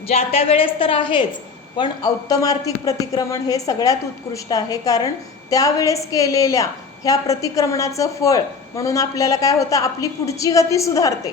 ज्या त्या वेळेस तर आहेच, पण औत्तमार्थिक प्रतिक्रमण हे सगळ्यात उत्कृष्ट आहे, कारण त्यावेळेस केलेल्या ह्या प्रतिक्रमणाचं फळ म्हणून आपल्याला काय होतं, आपली पुढची गती सुधारते,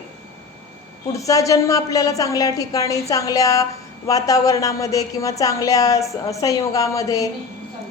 पुढचा जन्म आपल्याला चांगल्या ठिकाणी, चांगल्या वातावरणामध्ये किंवा चांगल्या संयोगामध्ये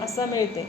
असं मिळते.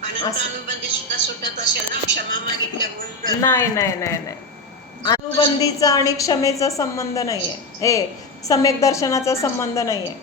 अनंतानुबंधी सुद्धा सुटत असेल ना क्षमा मागितल्यामुळे? नाही नाही नाही नाही, अनुबंधीचा आणि क्षमेचा संबंध नाहीये, हे सम्यक दर्शनाचा संबंध नाहीये.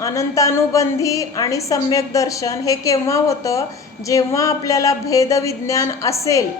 अनंतानुबंधी आणि सम्यक दर्शन हे केव्हा होतं, जेव्हा आपल्याला भेदविज्ञान असेल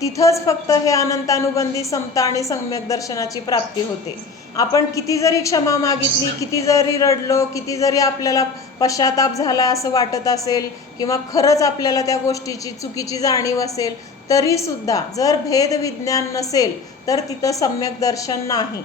तिथंच फक्त हे अनंतानुबंधी समता आणि सम्यक दर्शनाची प्राप्ती होते. आपण किती जरी क्षमा मागितली, किती जरी रडलो, किती जरी आपल्याला पश्चाताप झाला असं वाटत असेल किंवा खरंच आपल्याला त्या गोष्टीची चुकीची जाणीव असेल, तरीसुद्धा जर भेदविज्ञान नसेल तर तिथं सम्यक दर्शन नाही.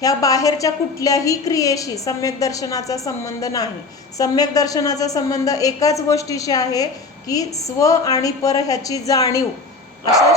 ह्या बाहेरच्या कुठल्याही क्रियेशी सम्यक दर्शनाचा संबंध नाही. सम्यक दर्शनाचा संबंध एकाच गोष्टीशी आहे की स्व आणि पर ह्याची जाणीव असं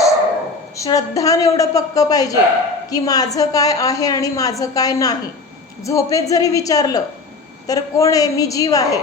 श्रद्धान एवढं पक्क पाहिजे की माझं काय आहे आणि माझं काय नाही. झोपेत जरी विचारलं तर कोण आहे, मी जीव आहे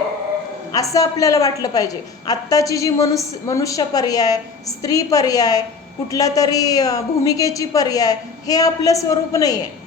असं आपल्याला वाटलं पाहिजे. आत्ताची जी मनुष्य पर्याय, स्त्री पर्याय, कुठला तरी भूमिकेची पर्याय, हे आपलं स्वरूप नाही आहे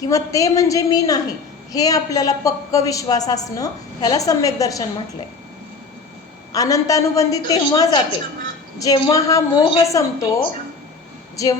किंवा ते म्हणजे मी नाही, हे आपल्याला पक्क विश्वास असणं ह्याला सम्यक दर्शन म्हटलंय. अनंतानुबंधी तेव्हा जाते जेव्हा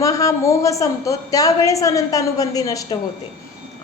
हा मोह संपतो त्यावेळेस अनंतानुबंधी नष्ट होते.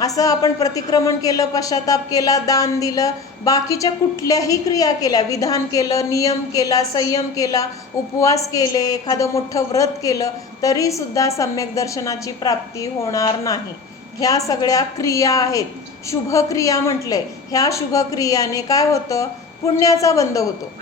असं आपण प्रतिक्रमण केलं, पश्चाताप केला, दान दिलं, बाकीच्या कुठल्याही क्रिया केल्या, विधान केलं, नियम केला, संयम केला, उपवास केले, एखादं मोठं व्रत केलं, तरीसुद्धा सम्यक दर्शनाची प्राप्ती होणार नाही. ह्या सगळ्या क्रिया आहेत, शुभक्रिया म्हटलंय. ह्या शुभक्रियाने काय होतं, पुण्याचा बंध होतो.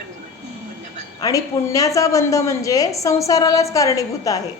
आणि पुण्याचा बंध म्हणजे संसारालाच कारणीभूत आहे,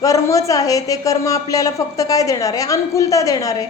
कर्मच आहे. ते कर्म आपल्याला फक्त काय देणार आहे, अनुकूलता देणार आहे.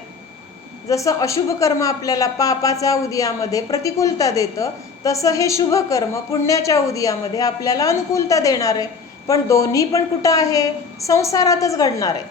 जसं अशुभ कर्म आपल्याला पापाचा उदयामध्ये प्रतिकूलता देतं, तसं हे शुभ कर्म पुण्याच्या उदयामध्ये आपल्याला अनुकूलता देणार आहे. पण दोन्ही पण कुठं आहे, संसारातच घडणार आहे.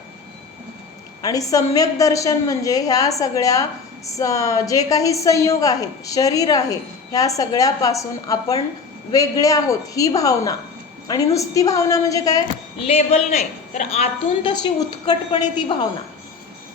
आणि सम्यक दर्शन म्हणजे ह्या सगळ्या जे काही संयोग आहेत, शरीर आहे, ह्या सगळ्यापासून आपण वेगळे आहोत ही भावना. आणि नुसती भावना म्हणजे काय, लेबल नाही, तर आतून तशी उत्कटपणे ती भावना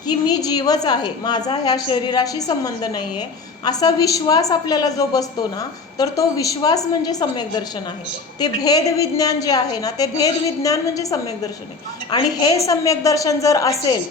की मी जीवच आहे, माझा ह्या शरीराशी संबंध नाही आहे, असा विश्वास आपल्याला जो बसतो ना, तर तो विश्वास म्हणजे सम्यक दर्शन आहे. ते भेदविज्ञान जे आहे ना, ते भेदविज्ञान म्हणजे सम्यक दर्शन आहे. आणि हे सम्यक दर्शन जर असेल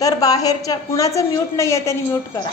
तर बाहेरच्या कुणाचं म्यूट नाही आहे, त्यांनी म्यूट करा,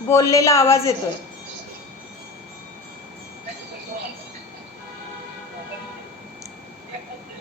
बोललेला आवाज येतोय.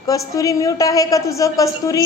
कस्तुरी म्यूट आहे का तुझं, कस्तुरी?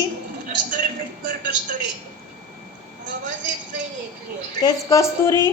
तेच कस्तुरी,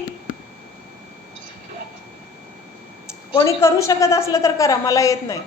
कोणी करू शकत असलं तर करा, मला येत नाही.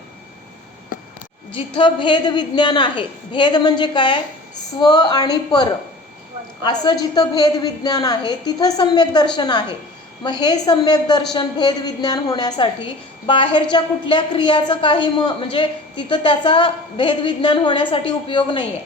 जिथं भेद विज्ञान आहे, भेद म्हणजे काय, स्व आणि पर, असं जिथं भेद विज्ञान आहे तिथं सम्यक दर्शन आहे. मग हे सम्यक दर्शन भेद विज्ञान होण्यासाठी बाहेरच्या कुठल्या क्रियाचं काही म्हणजे तिथं त्याचा भेद विज्ञान होण्यासाठी उपयोग नाही आहे.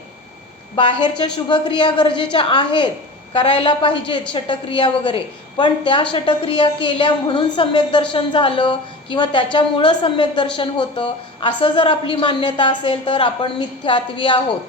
बाहेरच्या शुभक्रिया गरजेच्या आहेत, करायला पाहिजेत, षटक्रिया वगैरे, पण त्या षटक्रिया केल्या म्हणून सम्यक दर्शन झालं किंवा त्याच्यामुळं सम्यक दर्शन होतं असं जर आपली मान्यता असेल तर आपण मिथ्यात्वी आहोत.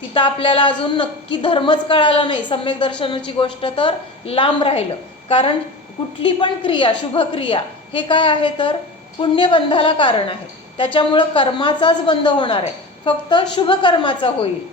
तिथं आपल्याला अजून नक्की धर्मच कळाला नाही, सम्यक दर्शनाची गोष्ट तर लांब राहिलं. कारण कुठली पण क्रिया, शुभक्रिया हे काय आहे तर पुण्यबंधाला कारण आहे, त्याच्यामुळं कर्माचाच बंध होणार आहे, फक्त शुभ कर्माचा होईल.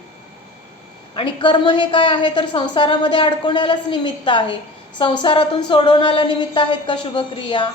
आणि कर्म हे काय आहे तर संसारामध्ये अडकवण्यालाच निमित्त आहे. संसारातून सोडवण्याला निमित्त आहेत का शुभक्रिया?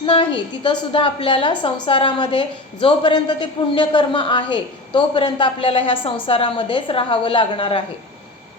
नाही. तिथं सुद्धा आपल्याला संसारामध्ये जोपर्यंत ते पुण्यकर्म आहे तोपर्यंत आपल्याला ह्या संसारामध्येच राहावं लागणार आहे.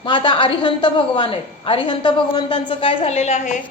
मग आता अरिहंत भगवान आहेत, अरिहंत भगवंतांचं काय झालेलं आहे,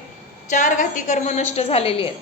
4 घाती कर्म नष्ट झालेली आहेत.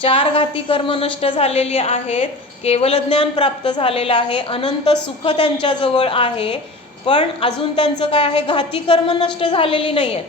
4 घाती कर्म नष्ट झालेली आहेत, केवल ज्ञान प्राप्त झालेलं आहे, अनंत सुख त्यांच्याजवळ आहे, पण अजून त्यांचं काय आहे, घाती कर्म नष्ट झालेली नाही आहेत.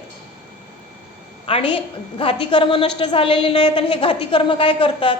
आणि घाती कर्म नष्ट झालेली नाहीत. आणि हे घाती कर्म काय करतात,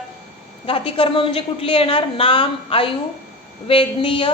घाती कर्म म्हणजे कुठली येणार, नाम, आयु, वेदनीय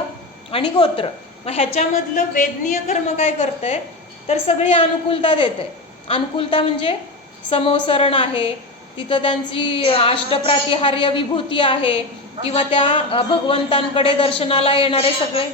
आणि गोत्र. मग ह्याच्यामधलं वेदनीय कर्म काय करतंय तर सगळी अनुकूलता देते. अनुकूलता म्हणजे समोसरण आहे, तिथं त्यांची अष्टप्रातिहार्य विभूती आहे, किंवा त्या भगवंतांकडे दर्शनाला येणारे सगळे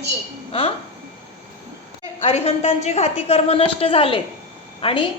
अरिहंतांचे घाती कर्म नष्ट झालेत आणि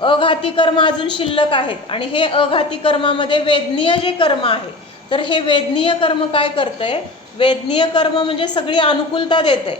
अघाती कर्म अजून शिल्लक आहेत. आणि हे अघाती कर्मामध्ये वेदनीय जे कर्म आहे, तर हे वेदनीय कर्म काय करतंय, वेदनीय कर्म म्हणजे सगळी अनुकूलता देते.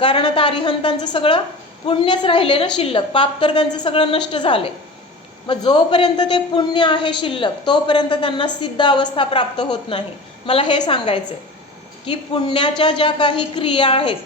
कारण आता अरिहंतांचं सगळं पुण्यच राहिले ना शिल्लक, पाप तर त्यांचं सगळं नष्ट झाले. मग जोपर्यंत ते पुण्य आहे शिल्लक तोपर्यंत त्यांना सिद्ध अवस्था प्राप्त होत नाही. मला हे सांगायचं की पुण्याच्या ज्या काही क्रिया आहेत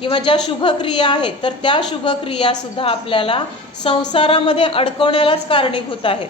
किंवा ज्या शुभक्रिया आहेत, तर त्या शुभक्रियासुद्धा आपल्याला संसारामध्ये अडकवण्यालाच कारणीभूत आहेत.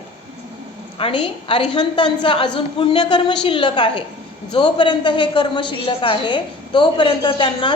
आणि अरिहंतांचा अजून पुण्यकर्म शिल्लक आहे. जोपर्यंत हे कर्म शिल्लक आहे तोपर्यंत त्यांना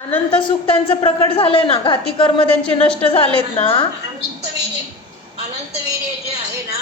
अनंत सुख त्यांचं प्रकट झालंय ना. घाती कर्म त्यांचे नष्ट झालेत ना. अनंत वीर्य जे आहे ना,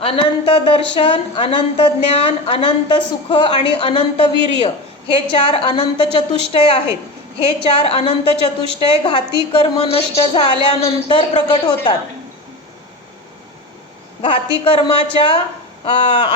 अनंत दर्शन, अनंत ज्ञान, अनंत सुख आणि अनंत वीर्य हे 4 अनंत चतुष्टय आहेत. हे 4 अनंत चतुष्टय घाती कर्म नष्ट झाल्यानंतर प्रकट होतात. घाती कर्माच्या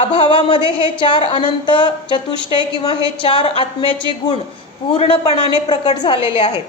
अभावामध्ये हे 4 अनंत चतुष्टय किंवा हे 4 आत्म्याचे गुण पूर्णपणाने प्रकट झालेले आहेत.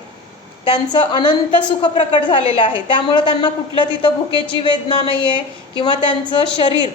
त्यांचं अनंत सुख प्रकट झालेलं आहे. त्यामुळे त्यांना कुठलं तिथं भुकेची वेदना नाही आहे किंवा त्यांचं शरीर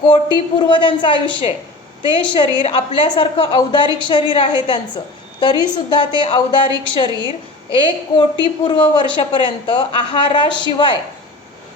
कोटीपूर्व त्यांचं आयुष्य आहे. ते शरीर आपल्यासारखं औदारिक शरीर आहे त्यांचं, तरीसुद्धा ते औदारिक शरीर 1 कोटीपूर्व वर्षापर्यंत आहाराशिवाय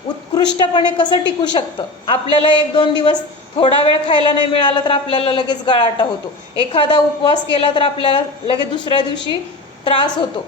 उत्कृष्टपणे कसं टिकू शकतं. आपल्याला 1-2 दिवस थोडा वेळ खायला नाही मिळालं तर आपल्याला लगेच गळाटा होतो. एखादा उपवास केला तर आपल्याला लगेच दुसऱ्या दिवशी त्रास होतो.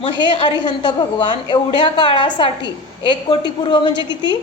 मग हे अरिहंत भगवान एवढ्या काळासाठी 1 कोटीपूर्व म्हणजे किती,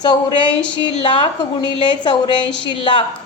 84 लाख गुणिले 84 लाख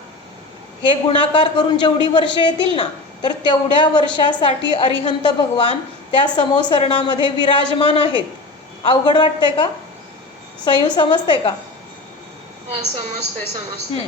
हे गुणाकार करून जेवढी वर्ष येतील ना, तर तेवढ्या वर्षासाठी अरिहंत भगवान त्या समोसरणामध्ये विराजमान आहेत. अवघड वाटतंय का? संयू समजते का? समजते.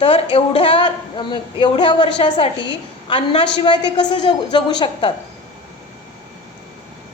तर एवढ्या वर्षासाठी अन्नाशिवाय ते कसं जगू शकतात.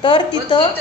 तर तिथं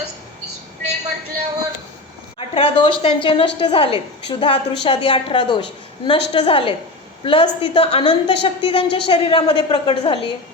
18 दोष त्यांचे नष्ट झालेत. क्षुधा तृषादी 18 दोष नष्ट झालेत. प्लस तिथं अनंत शक्ती त्यांच्या शरीरामध्ये प्रकट झाली आहे.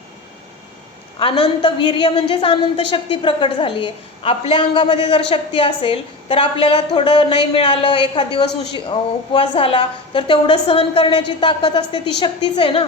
अनंत वीर्य म्हणजेच अनंत शक्ती प्रकट झाली आहे. आपल्या अंगामध्ये जर शक्ती असेल तर आपल्याला थोडं नाही मिळालं, एखाद दिवस उपवास झाला तर तेवढं सहन करण्याची ताकद असते. ती शक्तीच आहे ना,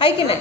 आहे की नाही?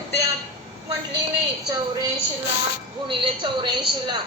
म्हटली नाही 84 लाख गुणिले 84 लाख,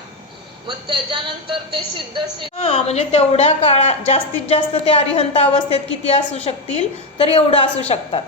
मग त्याच्यानंतर ते सिद्ध म्हणजे तेवढ्या काळात जास्तीत जास्त ते अरिहंत अवस्थेत किती असू शकतील, तर एवढं असू शकतात.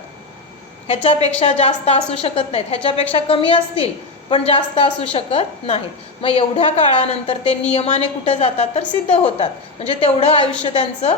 ह्याच्यापेक्षा जास्त असू शकत नाहीत. ह्याच्यापेक्षा कमी असतील पण जास्त असू शकत नाहीत. मग एवढ्या काळानंतर ते नियमाने कुठं जातात तर सिद्ध होतात. म्हणजे तेवढं आयुष्य त्यांचं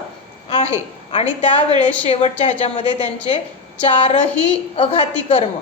आहे. आणि त्यावेळेस शेवटच्या ह्याच्यामध्ये त्यांचे 4ही अघाती कर्म,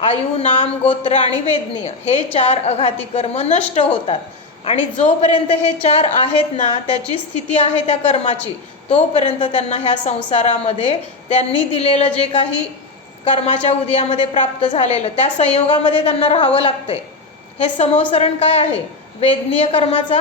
आयु, नाम, गोत्र आणि वेदनीय हे 4 अघाती कर्म नष्ट होतात. आणि जोपर्यंत हे 4 आहेत ना, त्याची स्थिती आहे त्या कर्माची, तोपर्यंत त्यांना ह्या संसारामध्ये त्यांनी दिलेलं जे काही कर्माच्या उदयामध्ये प्राप्त झालेलं त्या संयोगामध्ये त्यांना राहावं लागतंय. हे समोसरण काय आहे? वेदनीय कर्माचा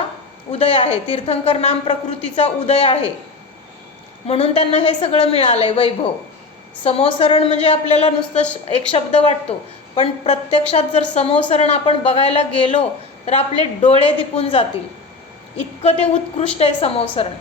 उदय आहे, तीर्थंकर नाम प्रकृतीचा उदय आहे. म्हणून त्यांना हे सगळं मिळालंय वैभव. समोसरण म्हणजे आपल्याला नुसतं एक शब्द वाटतो, पण प्रत्यक्षात जर समोसरण आपण बघायला गेलो तर आपले डोळे दिपून जातील. इतकं ते उत्कृष्ट आहे समोसरण.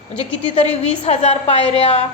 म्हणजे कितीतरी 20,000 पायऱ्या,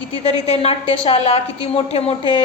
कितीतरी ते नाट्यशाला, किती मोठे मोठे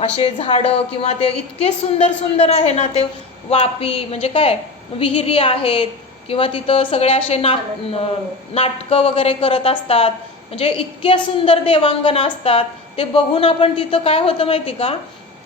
असे झाडं, किंवा ते इतके सुंदर सुंदर आहे ना. ते वापी म्हणजे काय विहिरी आहेत, किंवा तिथं सगळे असे नाटकं वगैरे करत असतात. म्हणजे इतके सुंदर देवांगण असतात. ते बघून आपण तिथं काय होतं माहिती का,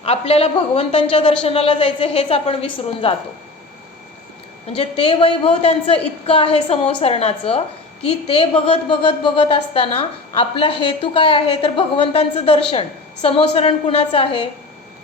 आपल्याला भगवंतांच्या दर्शनाला जायचं हेच आपण विसरून जातो. म्हणजे ते वैभव त्यांचं इतकं आहे समोसरणाचं की ते बघत बघत बघत असताना आपला हेतू काय आहे तर भगवंतांचं दर्शन. समोसरण कुणाचं आहे?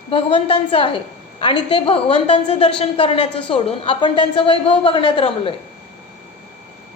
भगवंतांचं आहे. आणि ते भगवंतांचं दर्शन करण्याचं सोडून आपण त्यांचं वैभव बघण्यात रमलोय.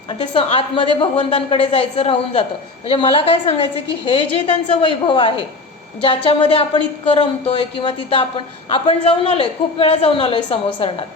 आणि ते आतमध्ये भगवंतांकडे जायचं राहून जातं. म्हणजे मला काय सांगायचं की हे जे त्यांचं वैभव आहे, ज्याच्यामध्ये आपण इतकं रमतोय, किंवा तिथं आपण जाऊन आलोय, खूप वेळा जाऊन आलोय समोसरणात,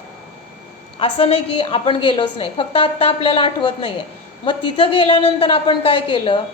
असं नाही की आपण गेलोच नाही, फक्त आत्ता आपल्याला आठवत नाही आहे. मग तिथं गेल्यानंतर आपण काय केलं,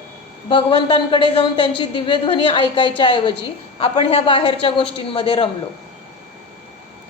भगवंतांकडे जाऊन त्यांची दिव्यध्वनी ऐकायच्या ऐवजी आपण ह्या बाहेरच्या गोष्टींमध्ये रमलो.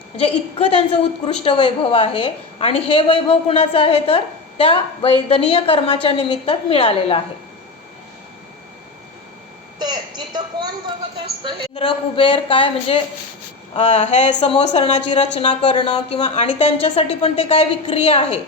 म्हणजे इतकं त्यांचं उत्कृष्ट वैभव आहे. आणि हे वैभव कुणाचं आहे, तर त्या वैदनीय कर्माच्या निमित्तात मिळालेलं आहे. ते तिथं कोण बघत असतं हे? इंद्र कुबेर काय म्हणजे हे समोसरणाची रचना करणं, किंवा आणि त्यांच्यासाठी पण ते काय विक्रिया आहे,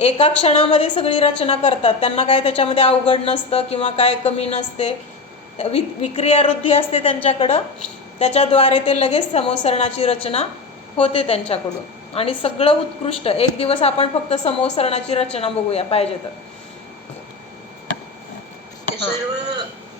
एका क्षणामध्ये सगळी रचना करतात. त्यांना काय त्याच्यामध्ये अवघड नसतं किंवा काय कमी नसते, विक्रियावृत्ती असते त्यांच्याकडं. त्याच्याद्वारे ते लगेच समोसरणाची रचना होते त्यांच्याकडून, आणि सगळं उत्कृष्ट. एक दिवस आपण फक्त समोसरणाची रचना बघूया पाहिजे तर. ते सर्व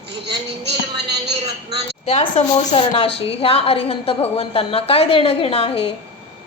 ह्याच्याने निर्मल्याने रत्नाने त्या समोसरणाशी ह्या अरिहंत भगवंतांना काय देणं घेणं आहे,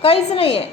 काहीच नाही आहे.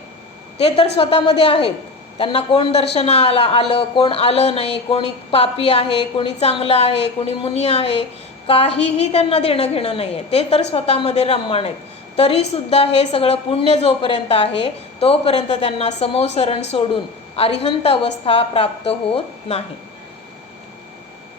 ते तर स्वतःमध्ये आहेत. त्यांना कोण दर्शनाला आलं, कोण आलं नाही, कोणी पापी आहे, कोणी चांगलं आहे, कोणी मुनी आहे, काहीही त्यांना देणं घेणं नाही आहे. ते तर स्वतःमध्ये रममाण आहेत. तरीसुद्धा हे सगळं पुण्य जोपर्यंत आहे तोपर्यंत त्यांना समोसरण सोडून अरिहंत अवस्था प्राप्त होत नाही.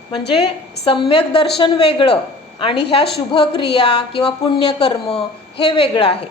म्हणजे सम्यक दर्शन वेगळं आणि ह्या शुभक्रिया किंवा पुण्यकर्म हे वेगळं आहे.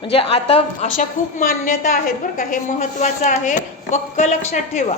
म्हणजे आता अशा खूप मान्यता आहेत बरं का, हे महत्त्वाचं आहे, पक्क लक्षात ठेवा.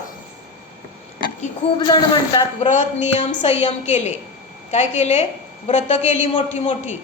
की खूप जण म्हणतात व्रत नियम संयम केले, काय केले, व्रत केली मोठी मोठी,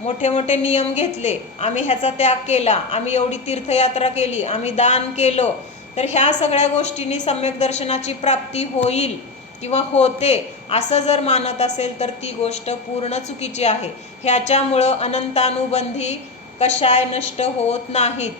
मोठे मोठे नियम घेतले, आम्ही ह्याचा त्याग केला, आम्ही एवढी तीर्थयात्रा केली, आम्ही दान केलं, तर ह्या सगळ्या गोष्टींनी सम्यक दर्शनाची प्राप्ती होईल किंवा होते असं जर मानत असेल तर ती गोष्ट पूर्ण चुकीची आहे. ह्याच्यामुळं अनंतानुबंधी कशाय नष्ट होत नाहीत.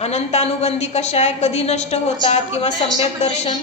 अनंतानुबंधी कशाय कधी नष्ट होतात किंवा सम्यक दर्शन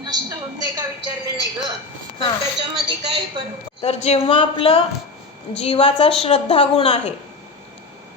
नष्ट होते का विचारले नाही ग. हां. त्याच्यामध्ये काय पण तर जेव्हा आपलं जीवाचा श्रद्धा गुण आहे,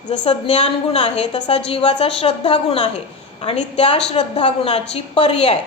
जसं ज्ञान गुण आहे तसा जीवाचा श्रद्धा गुण आहे, आणि त्या श्रद्धा गुणाची पर्याय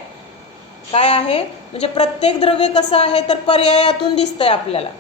काय आहे, म्हणजे प्रत्येक द्रव्य कसं आहे तर पर्यायातून दिसतंय आपल्याला.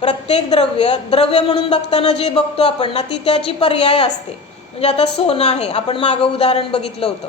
प्रत्येक द्रव्य म्हणून बघताना जे बघतो आपण ना, ती त्याची पर्याय असते. म्हणजे आता सोनं आहे, आपण मागं उदाहरण बघितलं होतं.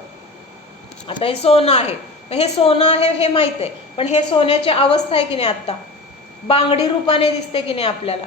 आता हे सोनं आहे, हे सोनं आहे हे माहीत आहे, पण हे सोन्याची अवस्था आहे की नाही, आत्ता बांगडी रूपाने दिसते की नाही आपल्याला.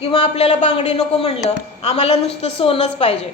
किंवा आपल्याला बांगडी नको म्हणलं, आम्हाला नुसतं सोनंच पाहिजे,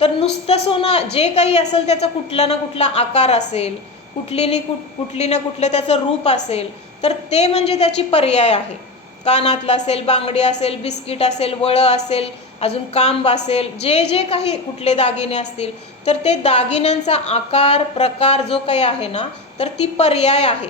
तर नुसतं सोनं जे काही असेल त्याचा कुठला ना कुठला आकार असेल, कुठली ना कुठलं त्याचं रूप असेल, तर ते म्हणजे त्याची पर्याय आहे. कानातलं असेल, बांगडी असेल, बिस्किट असेल, वळं असेल, अजून कांब असेल, जे जे काही कुठले दागिने असतील, तर ते दागिन्यांचा आकार प्रकार जो काही आहे ना, तर ती पर्याय आहे.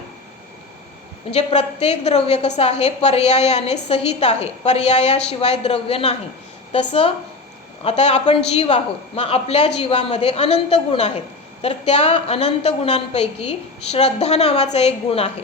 म्हणजे प्रत्येक द्रव्य कसं आहे, पर्यायाने सहित आहे, पर्यायाशिवाय द्रव्य नाही. तसं आता आपण जीव आहोत, मग आपल्या जीवामध्ये अनंत गुण आहेत, तर त्या अनंत गुणांपैकी श्रद्धा नावाचा एक गुण आहे.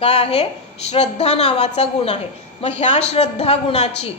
काय आहे, श्रद्धा नावाचा गुण आहे. मग ह्या श्रद्धा गुणाची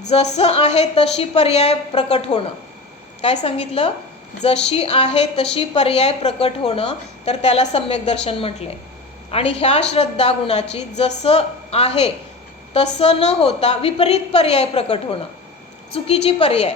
जसं आहे तशी पर्याय प्रकट होणं, काय सांगितलं, जशी आहे तशी पर्याय प्रकट होणं, तर त्याला सम्यक दर्शन म्हटलंय. आणि ह्या श्रद्धा गुणाची जसं आहे तसं न होता विपरीत पर्याय प्रकट होणं, चुकीची पर्याय,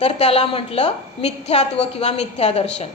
तर त्याला म्हटलं मिथ्यात्व किंवा मिथ्यादर्शन.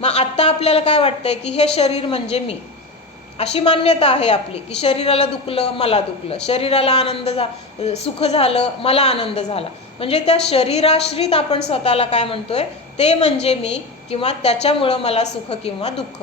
मग आत्ता आपल्याला काय वाटतंय की हे शरीर म्हणजे मी, अशी मान्यता आहे आपली की शरीराला दुखलं मला दुखलं, शरीराला आनंद सुख झालं मला आनंद झाला. म्हणजे त्या शरीराश्रित आपण स्वतःला काय म्हणतोय, ते म्हणजे मी, किंवा त्याच्यामुळं मला सुख किंवा दुःख.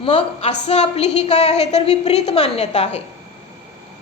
मग असं आपली ही काय आहे तर विपरीत मान्यता आहे.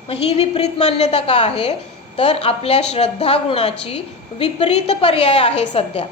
मग ही विपरीत मान्यता का आहे, तर आपल्या श्रद्धा गुणाची विपरीत पर्याय आहे सध्या.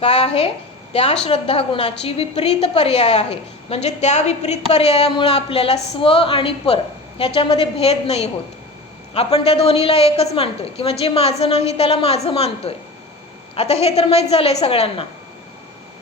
काय आहे, त्या श्रद्धा गुणाची विपरीत पर्याय आहे. म्हणजे त्या विपरीत पर्यायामुळं आपल्याला स्व आणि पर ह्याच्यामध्ये भेद नाही होत. आपण त्या दोन्हीला एकच मानतोय, किंवा जे माझं नाही त्याला माझं मानतोय. आता हे तर माहीत झालंय सगळ्यांना,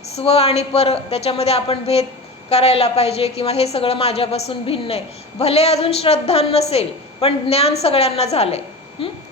स्व आणि पर त्याच्यामध्ये आपण भेद करायला पाहिजे, किंवा हे सगळं माझ्यापासून भिन्न आहे. भले अजून श्रद्धा नसेल पण ज्ञान सगळ्यांना झालंय.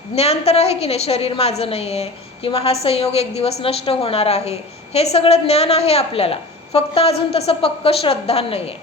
ज्ञान तर आहे की नाही, शरीर माझं नाही आहे, किंवा हा संयोग एक दिवस नष्ट होणार आहे, हे सगळं ज्ञान आहे आपल्याला. फक्त अजून तसं पक्क श्रद्धान नाही आहे.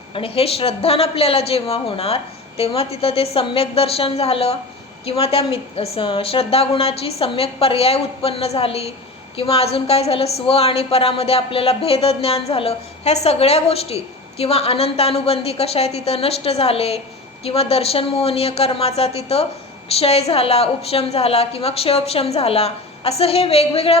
आणि हे श्रद्धान आपल्याला जेव्हा होणार तेव्हा तिथं ते सम्यक दर्शन झालं किंवा त्या श्रद्धागुणाची सम्यक पर्याय उत्पन्न झाली किंवा अजून काय झालं, स्व आणि परामध्ये आपल्याला भेदज्ञान झालं. ह्या सगळ्या गोष्टी किंवा अनंतानुबंधी कशा आहे तिथं नष्ट झाले किंवा दर्शन मोहनीय कर्माचा तिथं क्षय झाला, उपशम झाला किंवा क्षयोपशम झाला, असं हे वेगवेगळ्या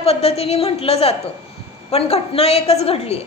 पद्धतीने म्हटलं जातं. पण घटना एकच घडली आहे.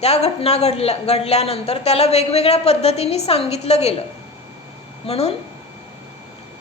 त्या घटना घडल्यानंतर त्याला वेगवेगळ्या पद्धतीने सांगितलं गेलं. म्हणून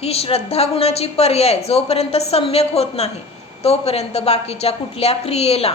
ही श्रद्धागुणाची पर्याय जोपर्यंत सम्यक होत नाही तोपर्यंत बाकीच्या कुठल्या क्रियेला,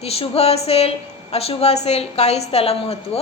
ती शुभ असेल अशुभ असेल, काहीच त्याला महत्त्व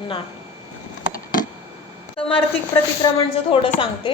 नाही. औत्तमार्थिक प्रतिक्रमणचं थोडं सांगते.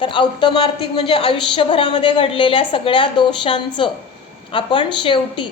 तर औत्तमार्थिक म्हणजे आयुष्यभरामध्ये घडलेल्या सगळ्या दोषांचं आपण शेवटी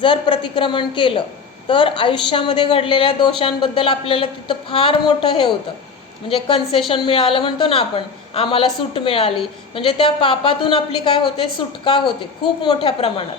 जर प्रतिक्रमण केलं तर आयुष्यामध्ये घडलेल्या दोषांबद्दल आपल्याला तिथं फार मोठं हे होतं, म्हणजे कन्सेशन मिळालं म्हणतो ना आपण, आम्हाला सूट मिळाली. म्हणजे त्या पापातून आपली काय होते, सुटका होते खूप मोठ्या प्रमाणात.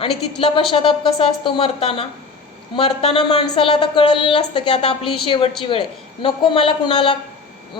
आणि तिथला पश्चाताप कसा असतो, मरताना माणसाला आता कळलेलं असतं की आता आपली शेवटची वेळ आहे, नको मला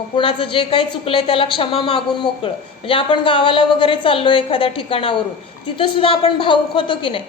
कुणाचं जे काही चुकलंय त्याला क्षमा मागून मोकळं. म्हणजे आपण गावाला वगैरे चाललो एखाद्या ठिकाणावरून, तिथं सुद्धा आपण भावुक होतो की नाही.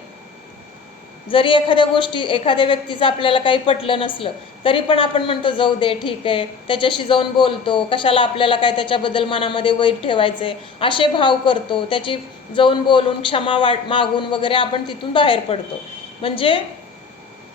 जरी एखाद्या व्यक्तीचं आपल्याला काही पटलं नसलं तरी पण आपण म्हणतो जाऊ दे, ठीक आहे, त्याच्याशी जाऊन बोलतो, कशाला आपल्याला काय त्याच्याबद्दल मनामध्ये वैर ठेवायचे, असे भाव करतो, त्याची जाऊन बोलून क्षमा मागून वगैरे आपण तिथून बाहेर पडतो. म्हणजे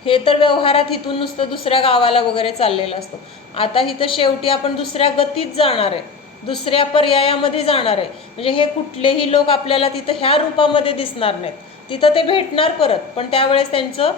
हे तर व्यवहारात इथून नुसतं दुसऱ्या गावाला वगैरे चाललेलं असतं. आता इथं शेवटी आपण दुसऱ्या गतीत जाणार आहे, दुसऱ्या पर्यायामध्ये जाणार आहे. म्हणजे हे कुठलेही लोक आपल्याला तिथं ह्या रूपामध्ये दिसणार नाहीत. तिथं ते भेटणार परत, पण त्यावेळेस त्यांचं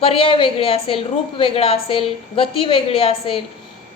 पर्याय वेगळे असेल, रूप वेगळा असेल, गती वेगळी असेल.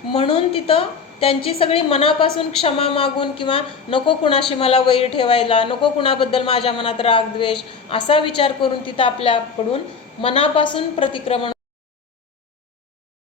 म्हणून तिथं त्यांची सगळी मनापासून क्षमा मागून किंवा नको कुणाशी मला वैर ठेवायला, नको कुणाबद्दल माझ्या मनात राग द्वेष असा विचार करून तिथं आपल्याकडून मनापासून प्रतिक्रमण